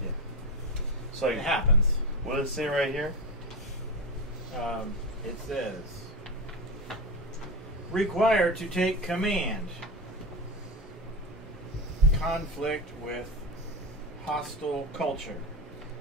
Yeah. So It happens. what does it say right here? It says, required to take command. conflict with hostile culture.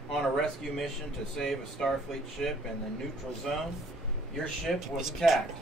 On a rescue mission to save a Starfleet ship in the neutral zone, your ship was attacked.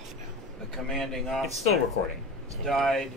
The commanding officer It's still recording. died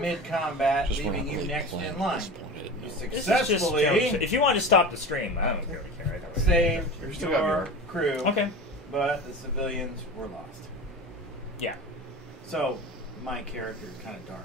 mid-combat, Just leaving weren't you really next playing in at line. this point, I didn't You know. This is just successfully if you want to stop the stream, I don't really care. saved You're still got your me. crew, Okay. but the civilians were lost. Yeah. So, my character is kind of dark.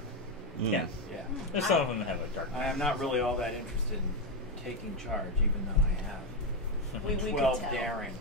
Mm. Yeah. Yeah. There's some of them that have a dark. I am not really all that interested in taking charge, even though I have We could 12 tell. daring.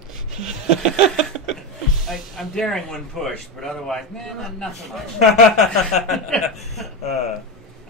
I'm daring when pushed, but otherwise, man, I'm nothing like that.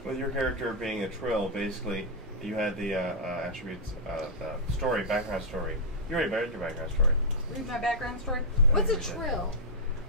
With your character being a Trill, basically, you had the attributes, the story, background story. You already read your background story. Read my background story. What's a trill?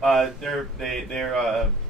They're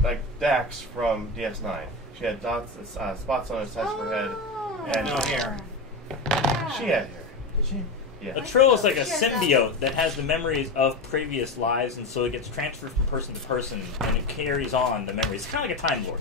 like Dax from DS9. She had dots, spots on her side of her head, and No hair. she had hair. Did she? Yeah. A Trill is like a She has that. symbiote that has the memories of previous lives, and so it gets transferred from person to person, and it carries on the memories. It's kind of like a Time Lord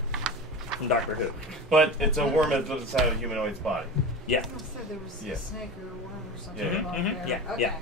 from Doctor Who. But it's a worm that lives inside of a humanoid's body. Yeah. I said there was Yeah. a snake or a worm or something Yeah. along Mhm, there. yeah, Okay. yeah.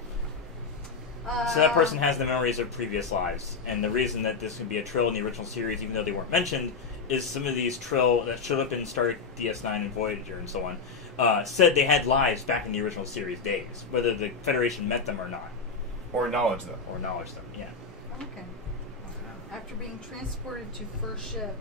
So that person has the memories of previous lives, and the reason that this can be a Trill in the original series, even though they weren't mentioned, is some of these Trill that showed up in Star Trek DS9 and Voyager and so on, said they had lives back in the original series days, whether the Federation met them or not, Or acknowledge them. or acknowledged them. Yeah. Okay. After being transported to first ship,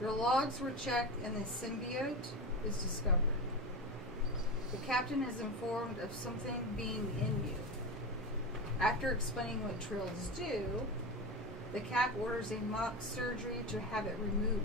your logs were checked and the symbiote is discovered. The captain is informed of something being in you. After explaining what trills do, the cap orders a mock surgery to have it removed.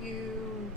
You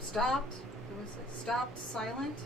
stopped silent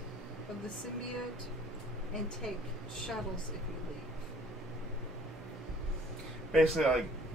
of the symbiote and take shuttles if you leave. Basically,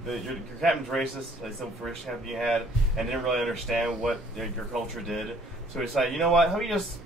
like your captain's racist, like some first captain you had, and didn't really understand what your culture did. So he decided, you know what? How about you just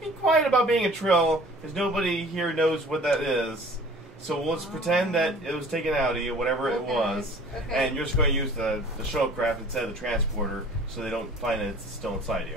be quiet about being a Trill, because nobody here knows what that is. So we'll just pretend that it was taken out of you, whatever it Okay. was, Okay. and you're just going to use the shuttlecraft instead of the transporter, so they don't find that it's still inside you.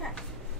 Okay.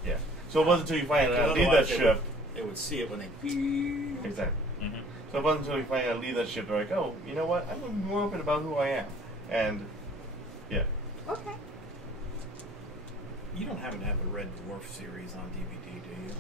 Yeah. So it wasn't until you find out how to leave that Otherwise ship. They would see it when they. Exactly. Mm-hmm. So it wasn't until you find out how to leave that ship, they're like, oh, you know what? I'm going to be more open about who I am. And, yeah. Okay. You don't happen to have the Red Dwarf series on DVD, do you?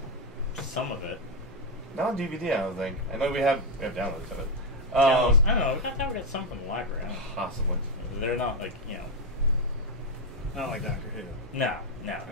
Some of it. Not on DVD, I don't think. I know we have downloads of it. I don't know. We got some from the library. I don't know. Possibly. They're not like, you know. Not like Doctor Who. No.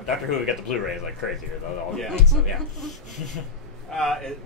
Doctor Who, we got the Blu-rays like crazy. Yeah. So, yeah.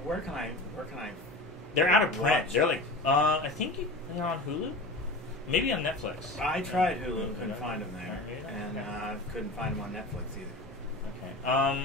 Where can I? They're out of print. watch? They're like, I think they're on Hulu, maybe on Netflix. I tried Hulu and couldn't find them there, Okay. and couldn't find them on Netflix either. Okay.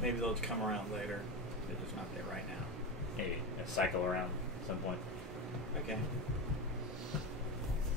Maybe they'll come around later. They're just not there right now. Maybe a cycle around at some point. Okay.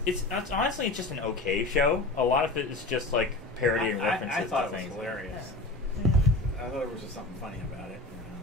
It's honestly just an okay show. A lot of it is just like parody and references I thought to it was things. hilarious. Yeah. I thought there was just something funny about it.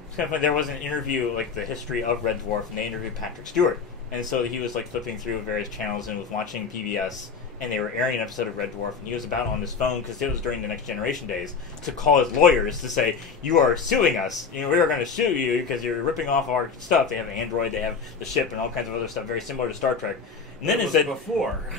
It's kind of funny. There was an interview, like the history of Red Dwarf, and they interviewed Patrick Stewart. And so he was like flipping through various channels and was watching PBS, and they were airing an episode of Red Dwarf, and he was about on his phone, because it was during the Next Generation days, to call his lawyers to say, you are suing us. You know, we are going to sue you because you're ripping off our stuff. They have an Android, they have the ship, and all kinds of other stuff, very similar to Star Trek. And then it it was said... before,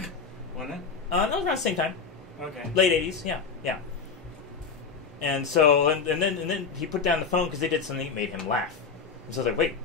wasn't it? that was around the same time. Okay. Late 80s, yeah. And so, and then he put down the phone because they did something that made him laugh. And so I was like, wait,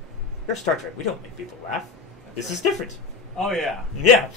you're Star Trek. We don't make people laugh. This is different. Oh yeah. Yeah.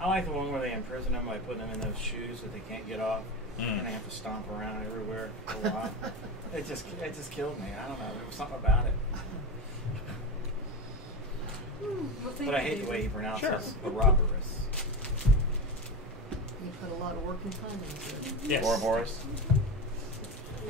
I like the one where they imprison them by putting them in those shoes that they can't get off, Mm. and they have to stomp around everywhere for a while. It just killed me. I don't know. There was something about it. Well, thank But I you, hate the way he David. pronounces the Ouroboros. You put a lot of work and time into it. Yes. Ouroboros.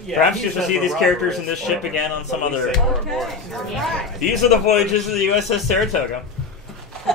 Yeah, Perhaps he just to says see these Ouroboros, characters in this ship Ouroboros. again on some but we other... say Okay, Ouroboros. all right. These are the voyages of the USS Saratoga.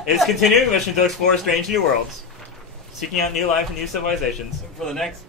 Its continuing mission to explore strange new worlds, seeking out new life and new civilizations, For the next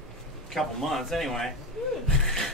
couple months, anyway.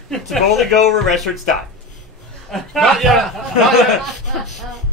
to boldly go where red shirts die. Not yet. Not yet.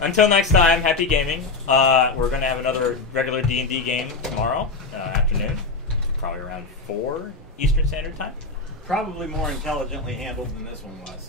Until next time, happy gaming. We're going to have another regular D&D game tomorrow afternoon, probably around 4 Eastern Standard Time. Probably more intelligently handled than this one was.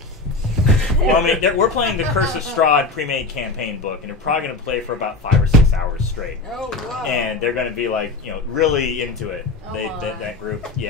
Well, I mean, we're playing the Curse of Strahd pre-made campaign book, and they're probably going to play for about 5 or 6 hours straight. Oh, wow. And they're going to be like, really into it. That group, They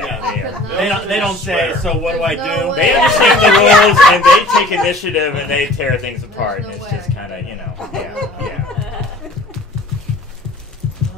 don't say, so what do I do? No They way. understand the rules, and they take initiative, and they tear things apart. no And it's way just I kind of, can yeah.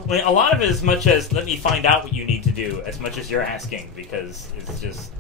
I mean, a lot of it as much as let me find out what you need to do, as much as you're asking, because it's just,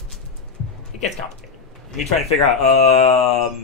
it gets complicated. Me trying to figure out,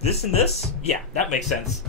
this and this? Yeah, that makes sense.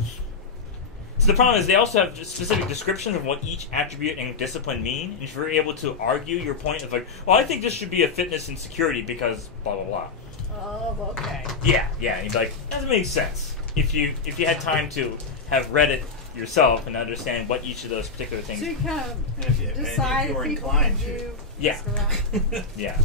So the problem is they also have specific descriptions of what each attribute and discipline mean, and if you're able to argue your point of like, well, I think this should be a fitness and security because blah, blah, blah. Oh, okay. Yeah, and you'd be like, that doesn't make sense. If you had time to have read it yourself and understand what each of those particular things. So you kind And of if decide you were if people can inclined to. do Yeah. this around. Yeah.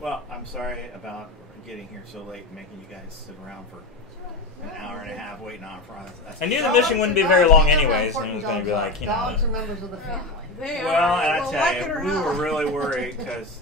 Well, I'm sorry about getting here so late and making you guys sit around for an hour and a half waiting on front. I knew the mission wouldn't be very long anyways, and it was going to be like, Dogs are members of the family. They Well, are. and I like tell it or you, we not. were really worried because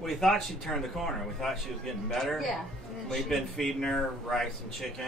we thought she'd turned the corner. We thought she was getting better. Yeah. and then We've she- been feeding her rice and chicken,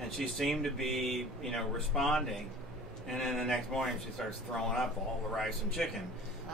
and she seemed to be, responding. And then the next morning, she starts throwing up all the rice and chicken.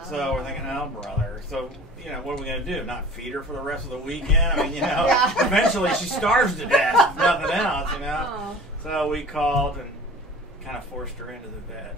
So we're thinking, oh, brother. So, what are we going to do? Not feed her for the rest of the weekend? I mean, Yeah. eventually she starves to death, if nothing else, Oh. So we called and kind of forced her into the bed.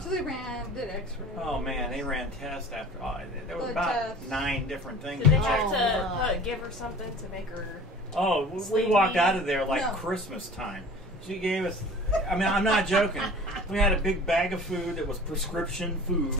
So they did X-ray. Oh, man, they ran tests after all. There was Blood about tests. 9 different things Did they they have checked. to give her something to make her... Oh, we Sleepy? walked out of there like No. Christmas time. She gave us, I'm not joking. We had a big bag of food that was prescription food.